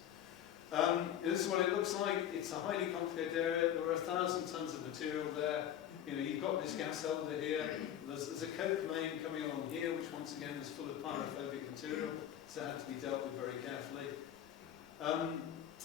This is what it looks like. It's a highly complicated area. There are 1,000 tons of material there. You've got this gas holder here. There's a coke main coming along here, which once again is full of pyrophobic material, so it had to be dealt with very carefully.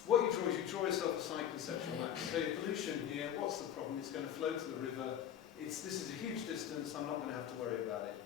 What you draw is you draw yourself a site conceptual map. So your pollution here, what's the problem? It's going to flow to the river. This is a huge distance. I'm not going to have to worry about it.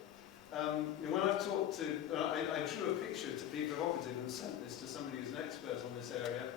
When I've talked to, I drew a picture to be provocative and sent this to somebody who's an expert on this area,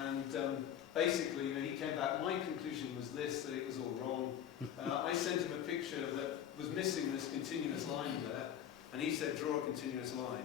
and basically, he came back. My conclusion was this: that it was all wrong. I sent him a picture that was missing this continuous line there, and he said, draw a continuous line.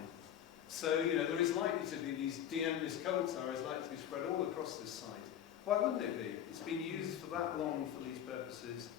So, there is likely to be this coal tar is likely to be spread all across this site. Why wouldn't it be? It's been used for that long for these purposes.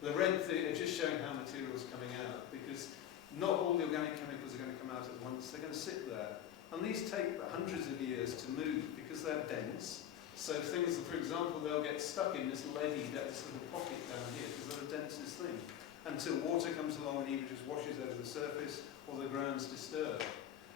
The red thing are just showing how material is coming out, because not all the organic chemicals are going to come out at once. They're going to sit there. And these take hundreds of years to move because they're dense. So things, for example, they'll get stuck in this leady, this little pocket down here, because they're the densest thing, until water comes along and either just washes over the surface or the ground's disturbed.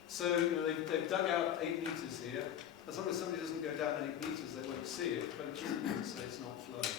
So they've dug out 8 metres here. As long as somebody doesn't go down 8 metres, they won't see it, but it isn't to say it's not flowing.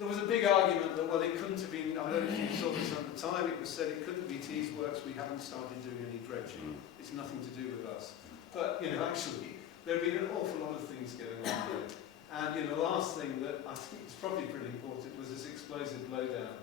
There was a big argument that, well, it couldn't have been, I don't know if you saw this at the time, it was said it couldn't be T's works, we haven't started doing any dredging. It's nothing to do with us. But, actually, there have been an awful lot of things going on here. And, the last thing that I think is probably pretty important was this explosive blowdown.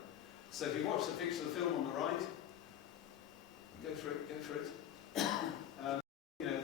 So if you watch the picture of the film on the right, go for it.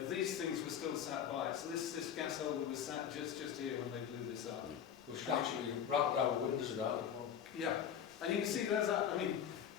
These things were still sat by. So this gas holder was sat just here when they blew this this up. We should actually wrap our windows about it. Yeah, and you can see there's that, I mean,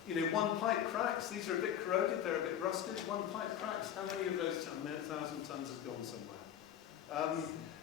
you know, one pipe cracks, these are a bit corroded, they're a bit rusted, one pipe cracks, how many of those 1,000 tonnes has gone somewhere?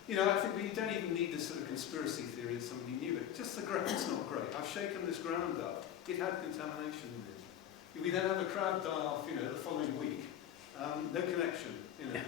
You know, I think we don't even need this sort of conspiracy theory that somebody knew it. Just the ground's not great. I've shaken this ground up. It had contamination in it. We then have a crab die off, you know, the following week. No connection, you know.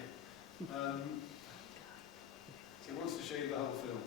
He wants to show you the whole film.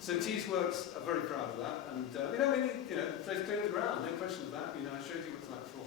So T's Works are very proud of that, and you know, they've cleared the ground, no question of that. You know, I showed you what's that for.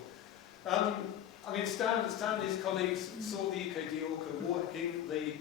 I mean, Stan and his colleagues saw the UKD Orca working. The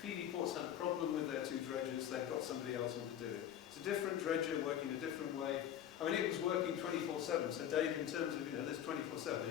PD Ports had a problem with their 2 dredgers. They've got somebody else on to do it. It's a different dredger working a different way. I mean, it was working 24/7. So Dave, in terms of, you know, this 24/7,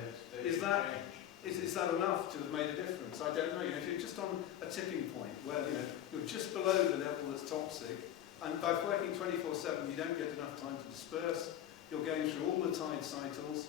is that enough to have made a difference? I don't know. You know, if you're just on a tipping point where, you know, you're just below the level that's toxic, and by working 24/7, you don't get enough time to disperse. You're going through all the tide cycles.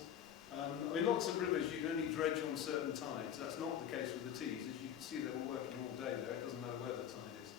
I mean, lots of rivers you can only dredge on certain tides. That's not the case with the Tees. As you can see, they were working all day there. It doesn't matter where the tide is.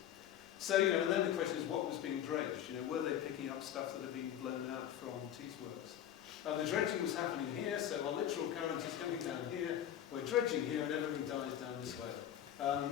So, you know, and then the question is, what was being dredged? You know, were they picking up stuff that had been blown out from Tees Works? The dredging was happening here, so our literal current is coming down here. We're dredging here, and everything dies down this way.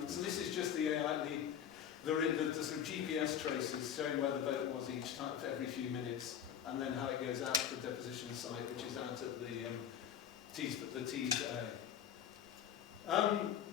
So this is just the sort of GPS traces showing where the boat was each time, every few minutes, and then how it goes out to the deposition site, which is out at the Tees area.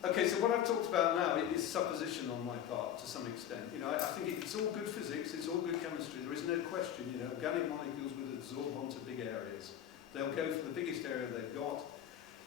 Okay, so what I've talked about now is supposition on my part to some extent. You know, I think it's all good physics, it's all good chemistry. There is no question. You know, organic molecules would absorb onto big areas. They'll go for the biggest area they've got.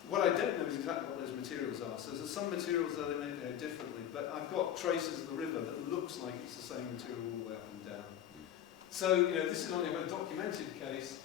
What I don't know is exactly what those materials are. So there's some materials that they may go differently, but I've got traces of the river that looks like it's the same material all the way up and down. So, you know, this is only a documented case.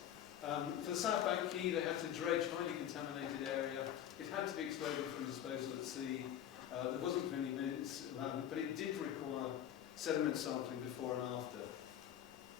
For the South Bank Quay, they had to dredge highly contaminated area. It had to be exploded from disposal at sea. There wasn't many minutes, but it did require sediment sampling before and after.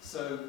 So,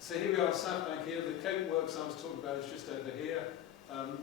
so here we are, South Bank here. The coat works I was talking about is just over here.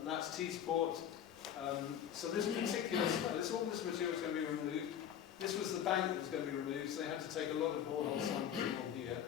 That's Teesport. So this particular, all this material is going to be removed. This was the bank that was going to be removed, so they had to take a lot of borehole sampling on here.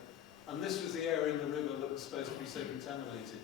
And this was the area in the river that was supposed to be so contaminated.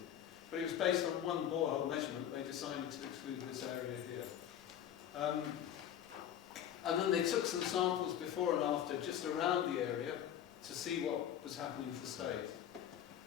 But it was based on one borehole measurement. They decided to exclude this area here. And then they took some samples before and after just around the area to see what was happening to the state.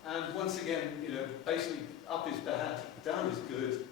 And once again, you know, basically up is bad, down is good.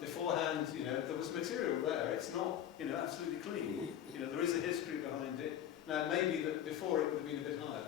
Beforehand, you know, there was material there. It's not, you know, absolutely clean. You know, there is a history behind it. Now, maybe that before it would have been a bit higher,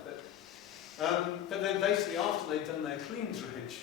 but then basically after they'd done their clean dredge,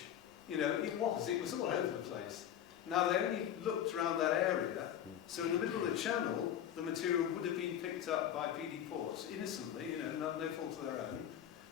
you know, it was all over the place. Now they only looked around that area, so in the middle of the channel, the material would have been picked up by PD Ports innocently, you know, no fault of their own.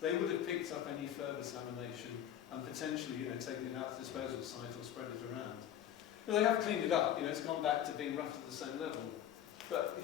They would have picked up any further contamination and potentially, you know, taken it out to the disposal site or spread it around. Well, they have cleaned it up, you know, it's gone back to being roughly the same level. But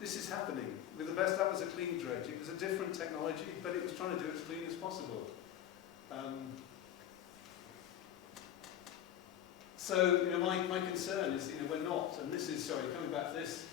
this is happening. With the best, that was a clean dredge. It was a different technology, but it was trying to do it as clean as possible. So, you know, my concern is, you know, we're not, and this is, sorry, coming back to this,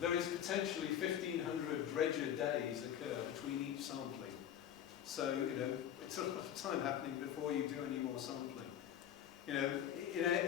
there is potentially 1,500 dredger days occur between each sampling. So, you know, it's a lot of time happening before you do any more sampling. You know,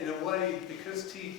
in a way, because the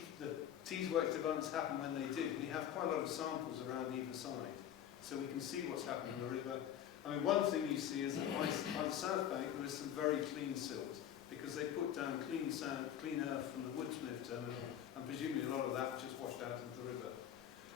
Tees Works developments happen when they do, we have quite a lot of samples around either side. So we can see what's happening in the river. I mean, one thing you see is that by the South Bank there is some very clean silt, because they put down clean sand, clean earth from the Woodsmith terminal, and presumably a lot of that just washed out into the river.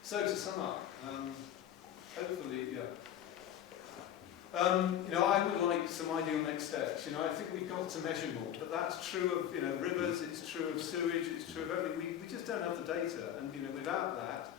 So to sum up, hopefully, yeah. You know, I would like some ideal next steps. You know, I think we've got to measure more, but that's true of, you know, rivers, it's true of sewage, it's true of everything. We just don't have the data, and, you know, without that,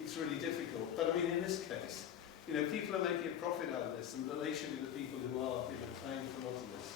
it's really difficult. But I mean, in this case, you know, people are making a profit out of this, and they should be the people who are, you know, paying for a lot of this.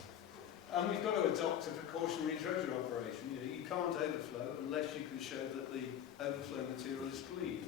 And we've got to adopt a precautionary dredger operation. You know, you can't overflow unless you can show that the overflow material is clean.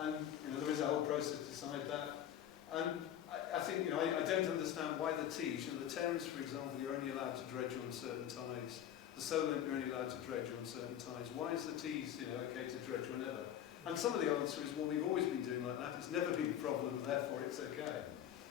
And, you know, there is a whole process to decide that. And I think, you know, I don't understand why the Tees, you know, the Thames, for example, you're only allowed to dredge on certain tides. The Solent, you're only allowed to dredge on certain tides. Why is the Tees, you know, okay to dredge whenever? And some of the answer is, well, we've always been doing like that. It's never been a problem. problem, and therefore it's okay.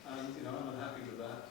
And you know, I'm unhappy with that.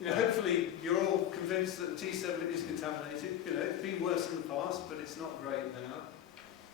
You know, hopefully you're all convinced that the T7 is contaminated. You know, it's been worse in the past, but it's not great now.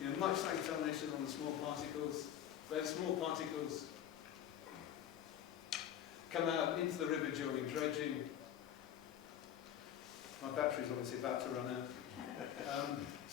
You know, much like contamination on the small particles. Those small particles come out into the river during dredging. My battery's obviously about to run out.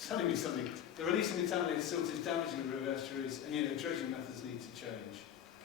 Telling me something. The release of contaminated silt is damaging the river estuaries, and you know, dredging methods need to change.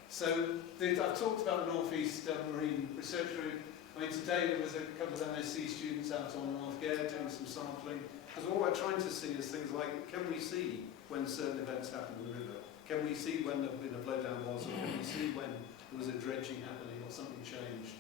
So I've talked about the North East Marine Research Route. I mean, today there was a couple of MSc students out on North Gare doing some sampling. Because what we're trying to see is things like, can we see when certain events happen in the river? Can we see when the blowdown was, or can we see when there was a dredging happening or something changed?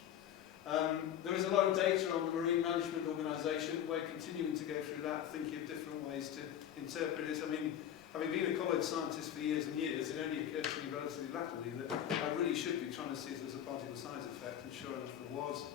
There is a lot of data on the Marine Management Organisation. We're continuing to go through that, thinking of different ways to interpret it. I mean, having been a college scientist for years and years, it only occurred to me relatively latterly that I really should be trying to see if there's a particle size effect, and sure enough there was.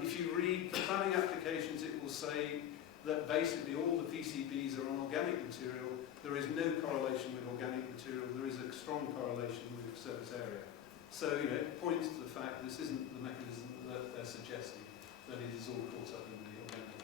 If you read the planning applications, it will say that basically all the PCBs are on organic material. There is no correlation with organic material. There is a strong correlation with surface area. So, you know, it points to the fact this isn't the mechanism that they're suggesting, that it is all caught up in the organic.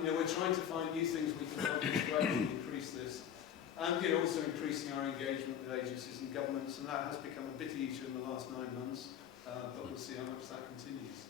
You know, we're trying to find new things we can help to gradually increase this. And, you know, also increasing our engagement with agencies and governments, and that has become a bit easier in the last 9 months, but we'll see how much that continues.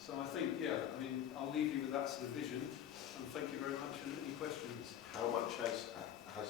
So I think, yeah, I mean, I'll leave you with that sort of vision, and thank you very much. And any questions? How much has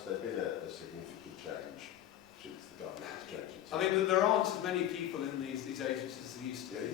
there been a significant change since the government has changed? I mean, there aren't as many people in these agencies as there used to be.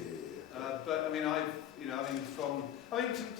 But I mean, to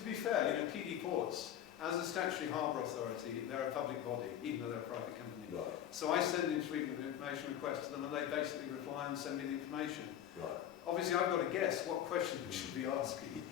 be fair, you know, PD Ports, as a statutory harbour authority, they're a public body, even though they're a private company. Right. So I send in freedom of information requests to them, and they basically reply and send me the information. Right. Obviously, I've got to guess what questions we should be asking.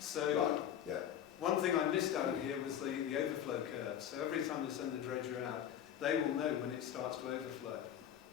So, right. Yeah. One thing I missed out of here was the overflow curve. So every time they send the dredger out, they will know when it starts to overflow.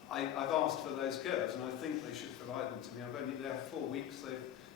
I've asked for those curves, and I think they should provide them to me. I've only there 4 weeks.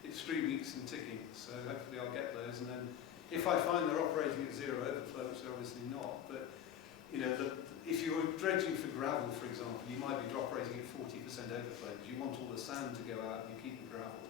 It's 3 weeks and ticking. So hopefully I'll get those. And then if I find they're operating at zero overflow, which they're obviously not, but you know, if you were dredging for gravel, for example, you might be operating at 40% overflow because you want all the sand to go out and you keep the gravel.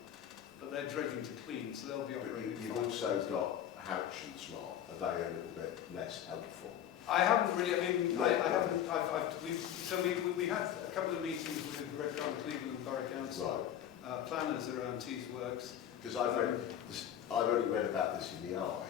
But they're dredging to clean, so they'll be operating. You've also got Houch and Smart. Are they a little bit less helpful? I haven't really. I mean, no. I haven't. We had a couple of meetings with Red Crown Cleveland Borough Council, right. Planners around Tees Works. Because I've only read about this in the Eye,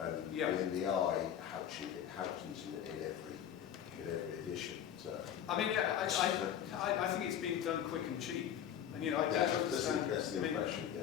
and in the Eye, Houchins in every edition. So. I mean, yeah, I think it's being done quick and cheap. And you know, I don't understand.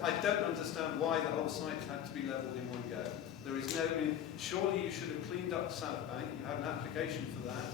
I don't understand why the whole site had to be levelled in one go. There is no. I mean, surely you should have cleaned up the South Bank. You had an application for that.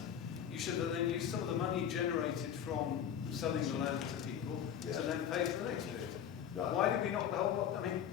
You should have then used some of the money generated from selling the land to people to then pay for the next bit. Right. Why did we not the whole lot? I mean,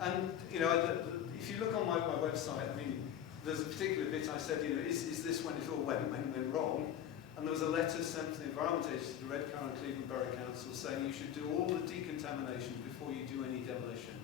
and you know, if you look on my website, I mean, there's a particular bit I said, you know, is this when it all went wrong? And there was a letter sent to the Environment Agency, to the Red Crown and Cleveland Borough Council, saying you should do all the decontamination before you do any demolition.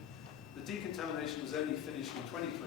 The decontamination was only finished in 2024.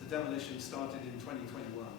The demolition started in 2021. Right.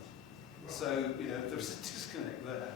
So, you know, there was a disconnect there.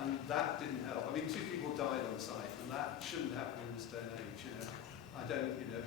And that didn't help. I mean, 2 people died on site, and that shouldn't happen in this day and age, you know. I don't, you know,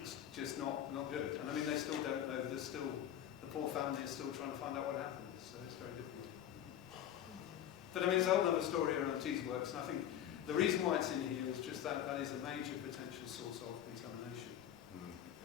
it's just not good. And I mean, they still don't know. There's still, the poor family is still trying to find out what happened. So it's very difficult. But I mean, there's a whole other story around Tees Works, and I think the reason why it's in here is just that is a major potential source of contamination.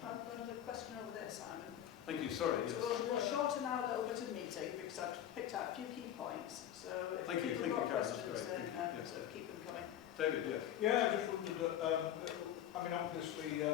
I've got another question over there, Simon. Thank you, sorry. Yes. So we'll shorten our little bit of meeting because I've picked out a few key points. So if thank you, people have got Karen, questions, then yes. so keep them coming. David, yeah. Yeah, I just wondered, I mean, obviously,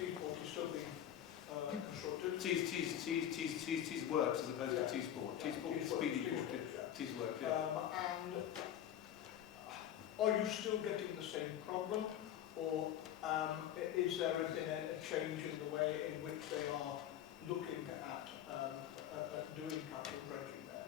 T-Port is still being constructed. Tees Works as opposed to T-Sport. T-Sport is Speedy Port. Tees Works, yeah. And are you still getting the same problem, or is there been a change in the way in which they are looking at doing capital dredging there?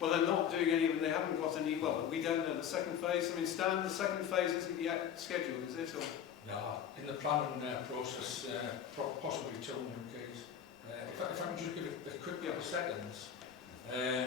Well, they're not doing any, they haven't got any, well, we don't know the second phase. I mean, Stan, the second phase isn't yet scheduled, is it? Or? No, in the planning process, possibly 200 Ks. If I can just give a quick seconds. I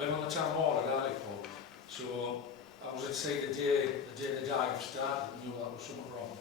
live on the town wall at Harbour, so I was at sea the day the dive started, and knew that was something wrong.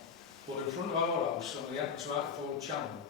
But in front of our house, on the entrance to Harbour channel,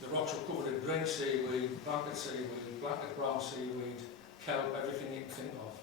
the rocks were covered in green seaweed, blanket brown seaweed, kelp, everything you can think of.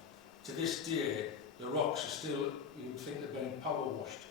To this day, the rocks are still, you would think they've been power washed.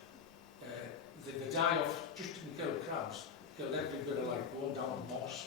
The die-off just didn't kill crabs, killed every bit of like going down moss,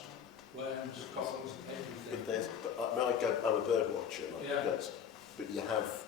worms, cockles, everything. I'm a bird watcher, Yeah. but you have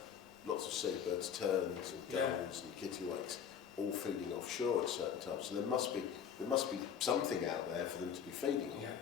lots of seabirds, terns and gulls and kittiwakes all feeding offshore at certain times. So there must be something out there for them to be feeding on. Yeah.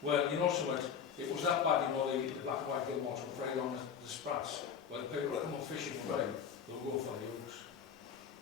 Well, you know something, it was that bad, you know, the black and white guillemots were preying on the sprats. Well, people come up fishing for them, they'll go for the hooks.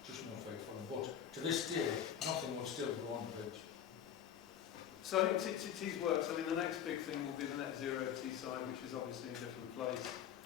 Just no food for them. But to this day, nothing will still grow on the bridge. So I think T's works. I mean, the next big thing will be the net zero Teesside, which is obviously in a different place.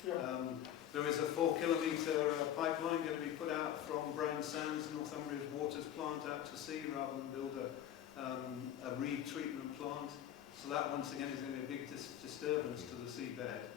Yeah. There is a 4-kilometre pipeline going to be put out from Brown Sands, Northumbria's waters plant, out to sea, rather than build a reed treatment plant. So that once again is going to be a big disturbance to the seabed.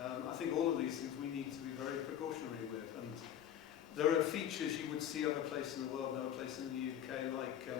I think all of these things we need to be very precautionary with. And there are features you would see other places in the world, other places in the UK, like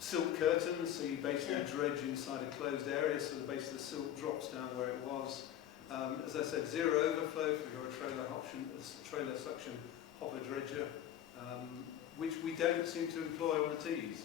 silk curtains. So you basically dredge inside a closed area, so the base of the silk drops down where it was. As I said, zero overflow for your trailer suction hopper dredger, which we don't seem to employ on the Tees.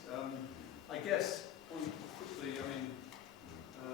I guess, quickly, I mean,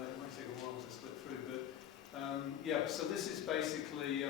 it might take a while to split through, but yeah, so this is basically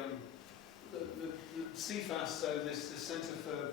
the CFAS, so this Centre for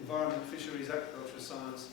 Environment, Fisheries, Agriculture Science.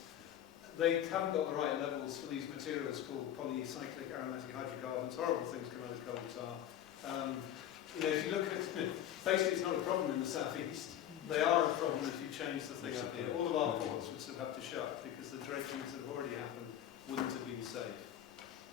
They haven't got the right levels for these materials called polycyclic aromatic hydrocarbons. Horrible things come out of coal tar. You know, if you look at basically it's not a problem in the southeast. They are a problem if you change the thing up here. All of our ports would still have to shut because the dredgings that have already happened wouldn't have been safe.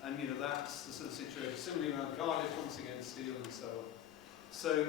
And you know, that's the sort of situation. Similarly around Cardiff, once again, steel and so on. So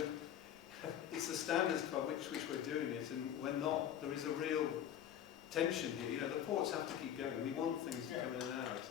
it's the standards by which we're doing it, and we're not. There is a real tension here. You know, the ports have to keep going. We want things to come in and out,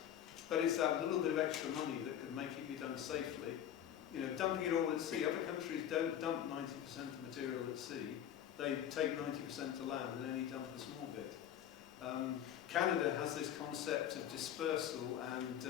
but it's that little bit of extra money that could make it be done safely. You know, dumping it all at sea. Other countries don't dump 90% of material at sea. They take 90% to land and only dump a small bit. Canada has this concept of dispersal and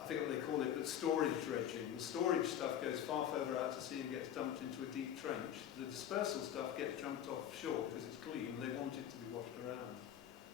I forget what they call it, but storage dredging. The storage stuff goes far further out to sea and gets dumped into a deep trench. The dispersal stuff gets dumped offshore because it's clean and they want it to be washed around.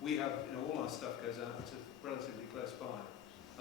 We have, you know, all our stuff goes out to relatively close by,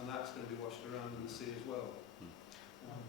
and that's going to be washed around in the sea as well.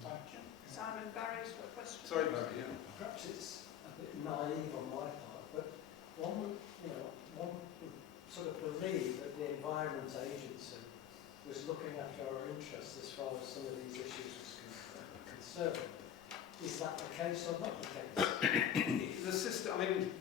Thank you. Simon, Barry's got a question. Sorry, Barry, yeah. Perhaps it's a bit naive on my part, but one would sort of believe that the Environment Agency was looking after our interests as far as some of these issues was concerned. Is that the case or not the case? The system, I mean,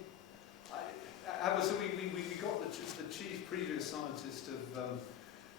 we got the chief previous scientist of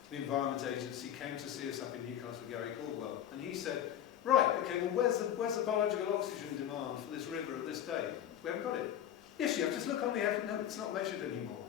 the Environment Agency came to see us up in Newcastle, Gary Caldwell, and he said, right, okay, well, where's the biological oxygen demand for this river at this date? We haven't got it. Yes, you have, just look on the evidence. No, it's not measured anymore.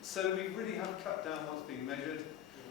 So we really have cut down what's being measured.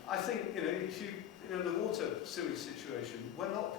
I think, the water sewage situation, we're not,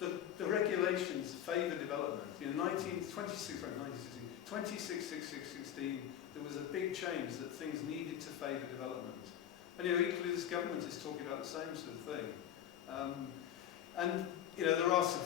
the regulations favour development. In 2016, there was a big change that things needed to favour development. And equally this government is talking about the same sort of thing. There are some,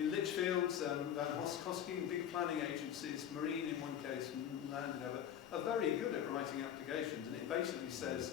Litchfields, Van Hosking, big planning agencies, Marine in one case, and Land in other, are very good at writing applications, and it basically says,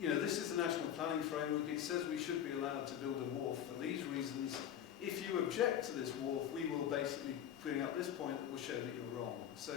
this is the national planning framework, it says we should be allowed to build a wharf for these reasons. If you object to this wharf, we will basically bring up this point that will show that you're wrong. So,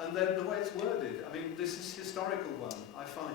and then the way it's worded, I mean, this is historical one, I find,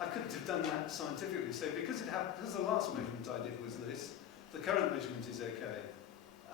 I couldn't have done that scientifically, so because the last measurement I did was this, the current measurement is okay.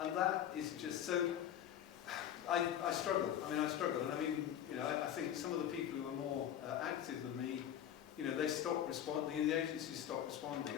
And that is just so, I struggle, and I think some of the people who are more active than me, they stop responding, the agencies stop responding.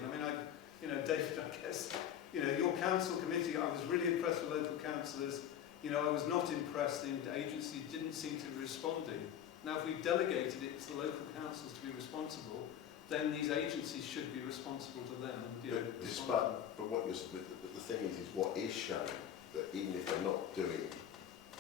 And David, I guess, your council committee, I was really impressed with local councillors. I was not impressed, the agency didn't seem to be responding. Now, if we delegated it to the local councils to be responsible, then these agencies should be responsible to them. And, you know, but what you're, the thing is what is shown, that even if they're not doing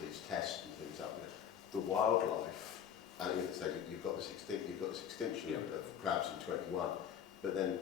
these tests and things up there, the wildlife, and you've got this extinction of crabs in 21, but then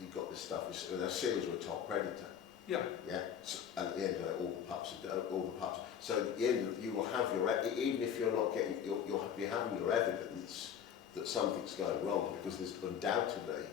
you've got this stuff. The seals are a top predator. Yeah. Yeah. So, and at the end of it, all the pups. So at the end, you will have your, even if you're not getting, you'll be having your evidence that something's going wrong, because there's undoubtedly,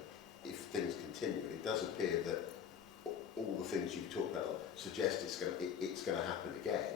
if things continue, it does appear that all the things you've talked about suggest it's going to happen again.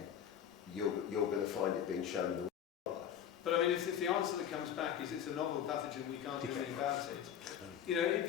You're going to find it being shown in the wildlife. But I mean, if the answer that comes back is it's a novel pathogen, we can't do anything about it. You know,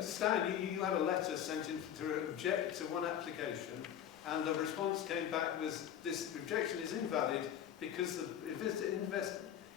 Stan, you had a letter sent in to object to one application, and the response came back was this objection is invalid because the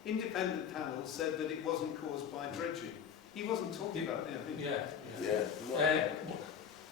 independent panel said that it wasn't caused by dredging. He wasn't talking about it.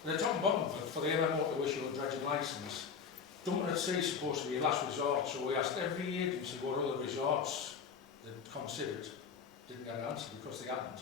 The top bottom for the MMO to issue a dredging licence, dumping at sea is supposed to be a last resort, so we asked every agency what other resorts they'd considered. Didn't get an answer because they hadn't.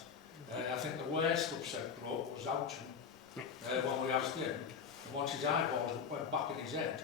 I think the worst upset bloke was Ouchin when we asked him, and once his eyeball went back in his head,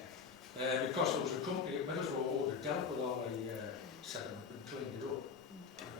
because there was a company at Middlesbrough that dealt with all the sediment and cleaned it up,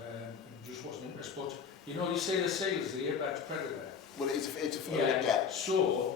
and just wasn't interested. But you know, you see the seals, the apex predator. Well, it's a yeah. So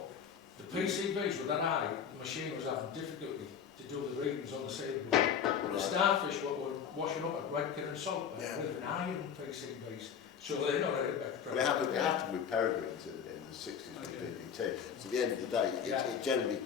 the PCBs with that eye, the machine was having difficulty to do the readings on the seal. The starfish were washing up at Redcar and Saltburn with an iron PCBs. So they're not a apex predator. Well, it happened with peregrines in the 60s with DDT. So at the end of the day,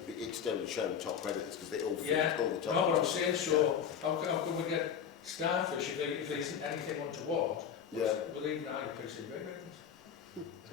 it's generally shown top predators because they all fit all the top. No, what I'm saying, so how can we get starfish if there isn't anything untoward? We'll even higher PCB ratings.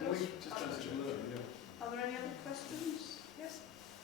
Are there any other questions? Yes?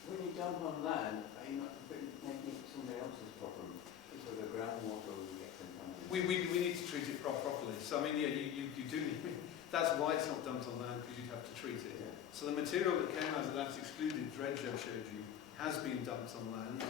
When you dump on land, are you not making it somebody else's problem? So the groundwater will get contaminated? We need to treat it properly. So I mean, yeah, you do need, that's why it's not dumped on land, because you'd have to treat it. Yeah. So the material that came out of that excluded dredge I showed you has been dumped on land.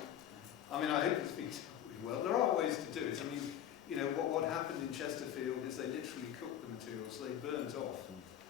I mean, I hope it's been dealt with well. There are ways to do it. I mean, you know, what happened in Chesterfield is they literally cooked the material, so they burnt off.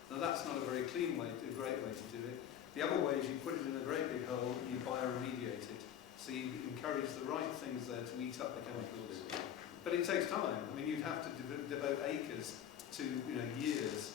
Now that's not a very clean way, a great way to do it. The other way is you put it in a great big hole and you bioremediate it. So you encourage the right things there to eat up the chemicals. But it takes time. I mean, you'd have to devote acres to, you know, years.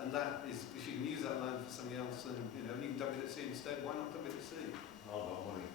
And that is, if you can use that land for something else, then, you know, and you can dump it at sea instead, why not dump it at sea? All about money.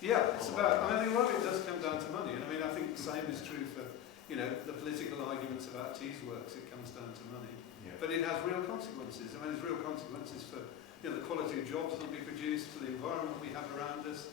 Yeah, it's about, I mean, a lot of it does come down to money. And I mean, I think the same is true for, you know, the political arguments about teas works, it comes down to money. Yeah. But it has real consequences. I mean, there's real consequences for, you know, the quality of jobs that will be produced, for the environment we have around us.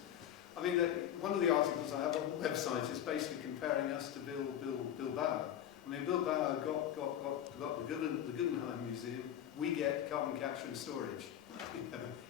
I mean, one of the articles I have on the website is basically comparing us to Bilbao. I mean, Bilbao got the Guggenheim Museum. We get carbon capture and storage.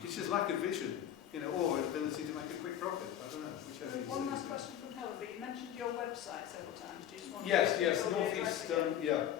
It's just lack of vision, you know, or ability to make a quick profit. I don't know. Whichever. One last question from Helen, but you mentioned your website several times. Do you just want Yes, to Northeast, yeah.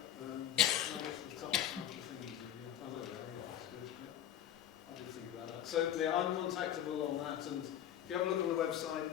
So yeah, I'm contactable on that, and if you have a look on the website,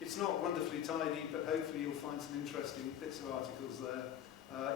it's not wonderfully tidy, but hopefully you'll find some interesting bits of articles there.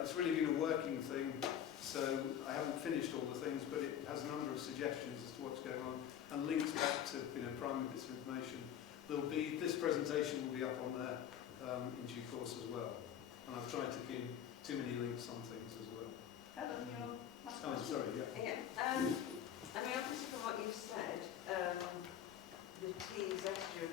It's really been a working thing, so I haven't finished all the things, but it has a number of suggestions as to what's going on, and links back to, you know, primary bits of information. There'll be, this presentation will be up on there in due course as well, and I've tried to keep too many links on things as well. Helen, your last Oh, question? sorry, yeah. I mean, obviously from what you've said, the Tees estuary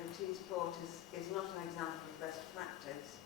and Tees port is not an example of best practice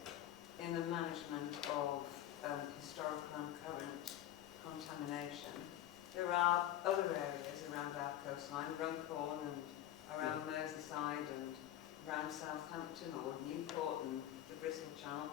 in the management of historical and current contamination. There are other areas around our coastline, Runcorn and around Merseyside and around Southampton or Newport and the Bristol Channel.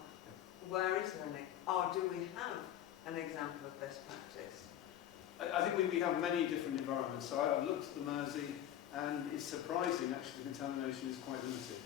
Where is there or do we have an example of best practice? I think we have many different environments. So I've looked at the Mersey, and it's surprising actually the contamination is quite limited.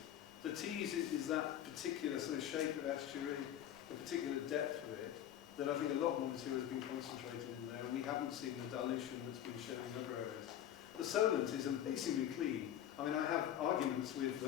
The Tees is that particular sort of shape of estuary, the particular depth of it, that I think a lot more material has been concentrated in there, and we haven't seen the dilution that's been shown in other areas. The Solent is amazingly clean. I mean, I have arguments with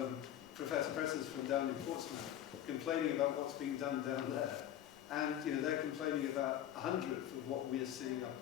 professors from down in Portsmouth complaining about what's being done down there. and they're complaining about 100th of what we're seeing up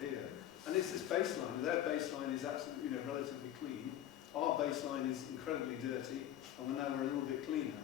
here. And it's this baseline. Their baseline is absolutely relatively clean. Our baseline is incredibly dirty, and now we're a little bit cleaner.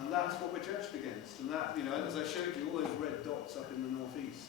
And that's what we're judged against. And that, as I showed you, all those red dots up in the northeast,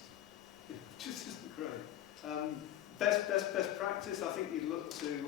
just isn't great. Best practice, I think you'd look to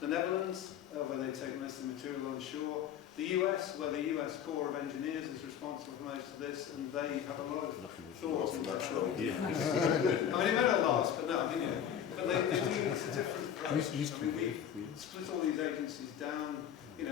the Netherlands, where they take most of the material on shore. The US, where the US Corps of Engineers is responsible for most of this, and they have a lot of thoughts in that. I mean, it may not last, but no, but they do, it's a different approach. I mean, we split all these agencies down. The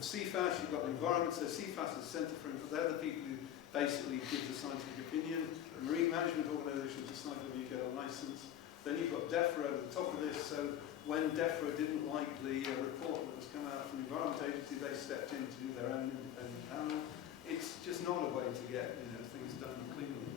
CFAS, you've got the environment, so CFAS is the centre for it, they're the people who basically give the scientific opinion. The Marine Management Organisation is the site where you get a licence. Then you've got DEFRA at the top of this, so when DEFRA didn't like the report that was come out from the Environment Agency, they stepped in to do their own independent panel. It's just not a way to get things done cleanly.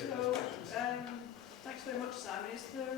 So, thanks very much, Simon. Is there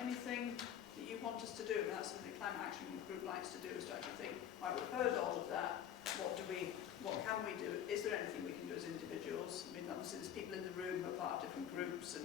anything that you want us to do? And that's something the Climate Action Group likes to do, is to actually think, right, we've heard all of that, what can we do? Is there anything we can do as individuals? I mean, obviously there's people in the room who are part of different groups, and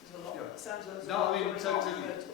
there's a lot. Yeah. It sounds like there's a No, lot I mean, going on, totally. but,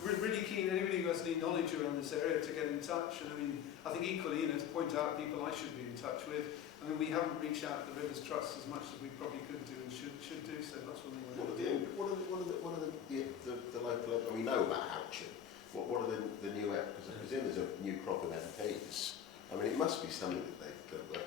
Really keen, anybody who has any knowledge around this area to get in touch. And I mean, I think equally, to point out people I should be in touch with. I mean, we haven't reached out to the Rivers Trust as much as we probably could do and should do, so that's one thing we're doing. What are the local, and we know about action, what are the new, because I presume there's a new crop of MPs. I mean, it must be something that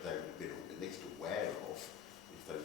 they would be at least aware of.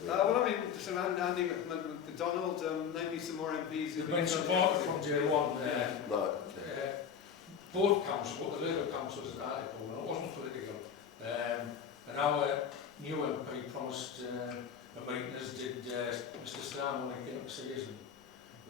Well, I mean, so Andy McDonald, name me some more MPs. They've been supported from day one. Right. Both councils, but the Labour Council was an article, and it wasn't political. And our new MP promised a meeting, as did Mr Starman when he came to see us.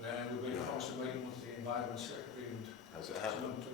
And we've been promised a meeting with the Environment Secretary and has it happened?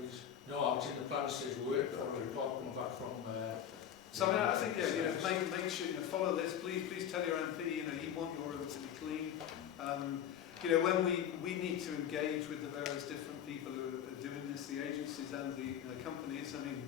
No, I was in the plan stage, we're waiting for a report coming back from... So I think, make sure you follow this. Please tell your MP, you want your room to be clean. When we need to engage with the various different people who are doing this, the agencies and the companies. I mean,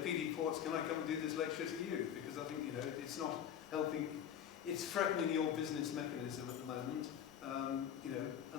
PD Ports, can I come and do this lecture to you? Because I think, it's not helping, it's threatening your business mechanism at the moment. And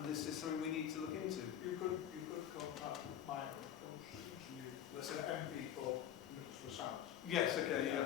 this is something we need to look into. You could contact Michael, let's say MP for Middlesbrough South. Yes, okay, yeah.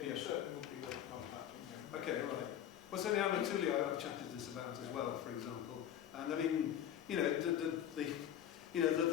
It certainly would be worth contacting him. Okay, right. Well, certainly Anna Tully I've chatted this about as well, for example. And I mean, the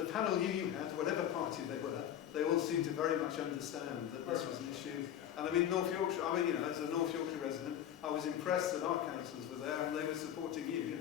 panel you had, whatever party they were, they all seemed to very much understand that this was an issue. And I mean, North Yorkshire, as a North Yorkshire resident, I was impressed that our councillors were there and they were supporting you,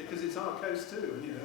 because it's our coast too. And,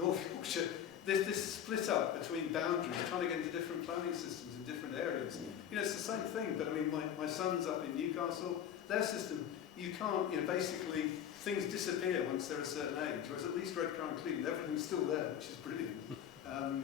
North Yorkshire, this split up between boundaries, trying to get into different planning systems in different areas. It's the same thing, but I mean, my son's up in Newcastle, their system, you can't, basically things disappear once they're a certain age, whereas at least Redcar and Cleveland, everything's still there, which is brilliant. Why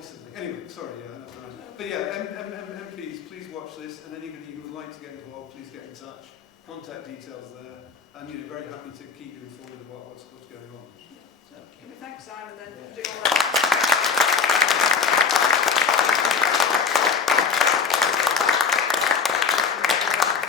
something? Anyway, sorry, that's right. But MPs, please watch this, and anybody who would like to get involved, please get in touch. Contact details there, and very happy to keep you informed about what's going on. So, give me thanks, Simon, then, for doing all that.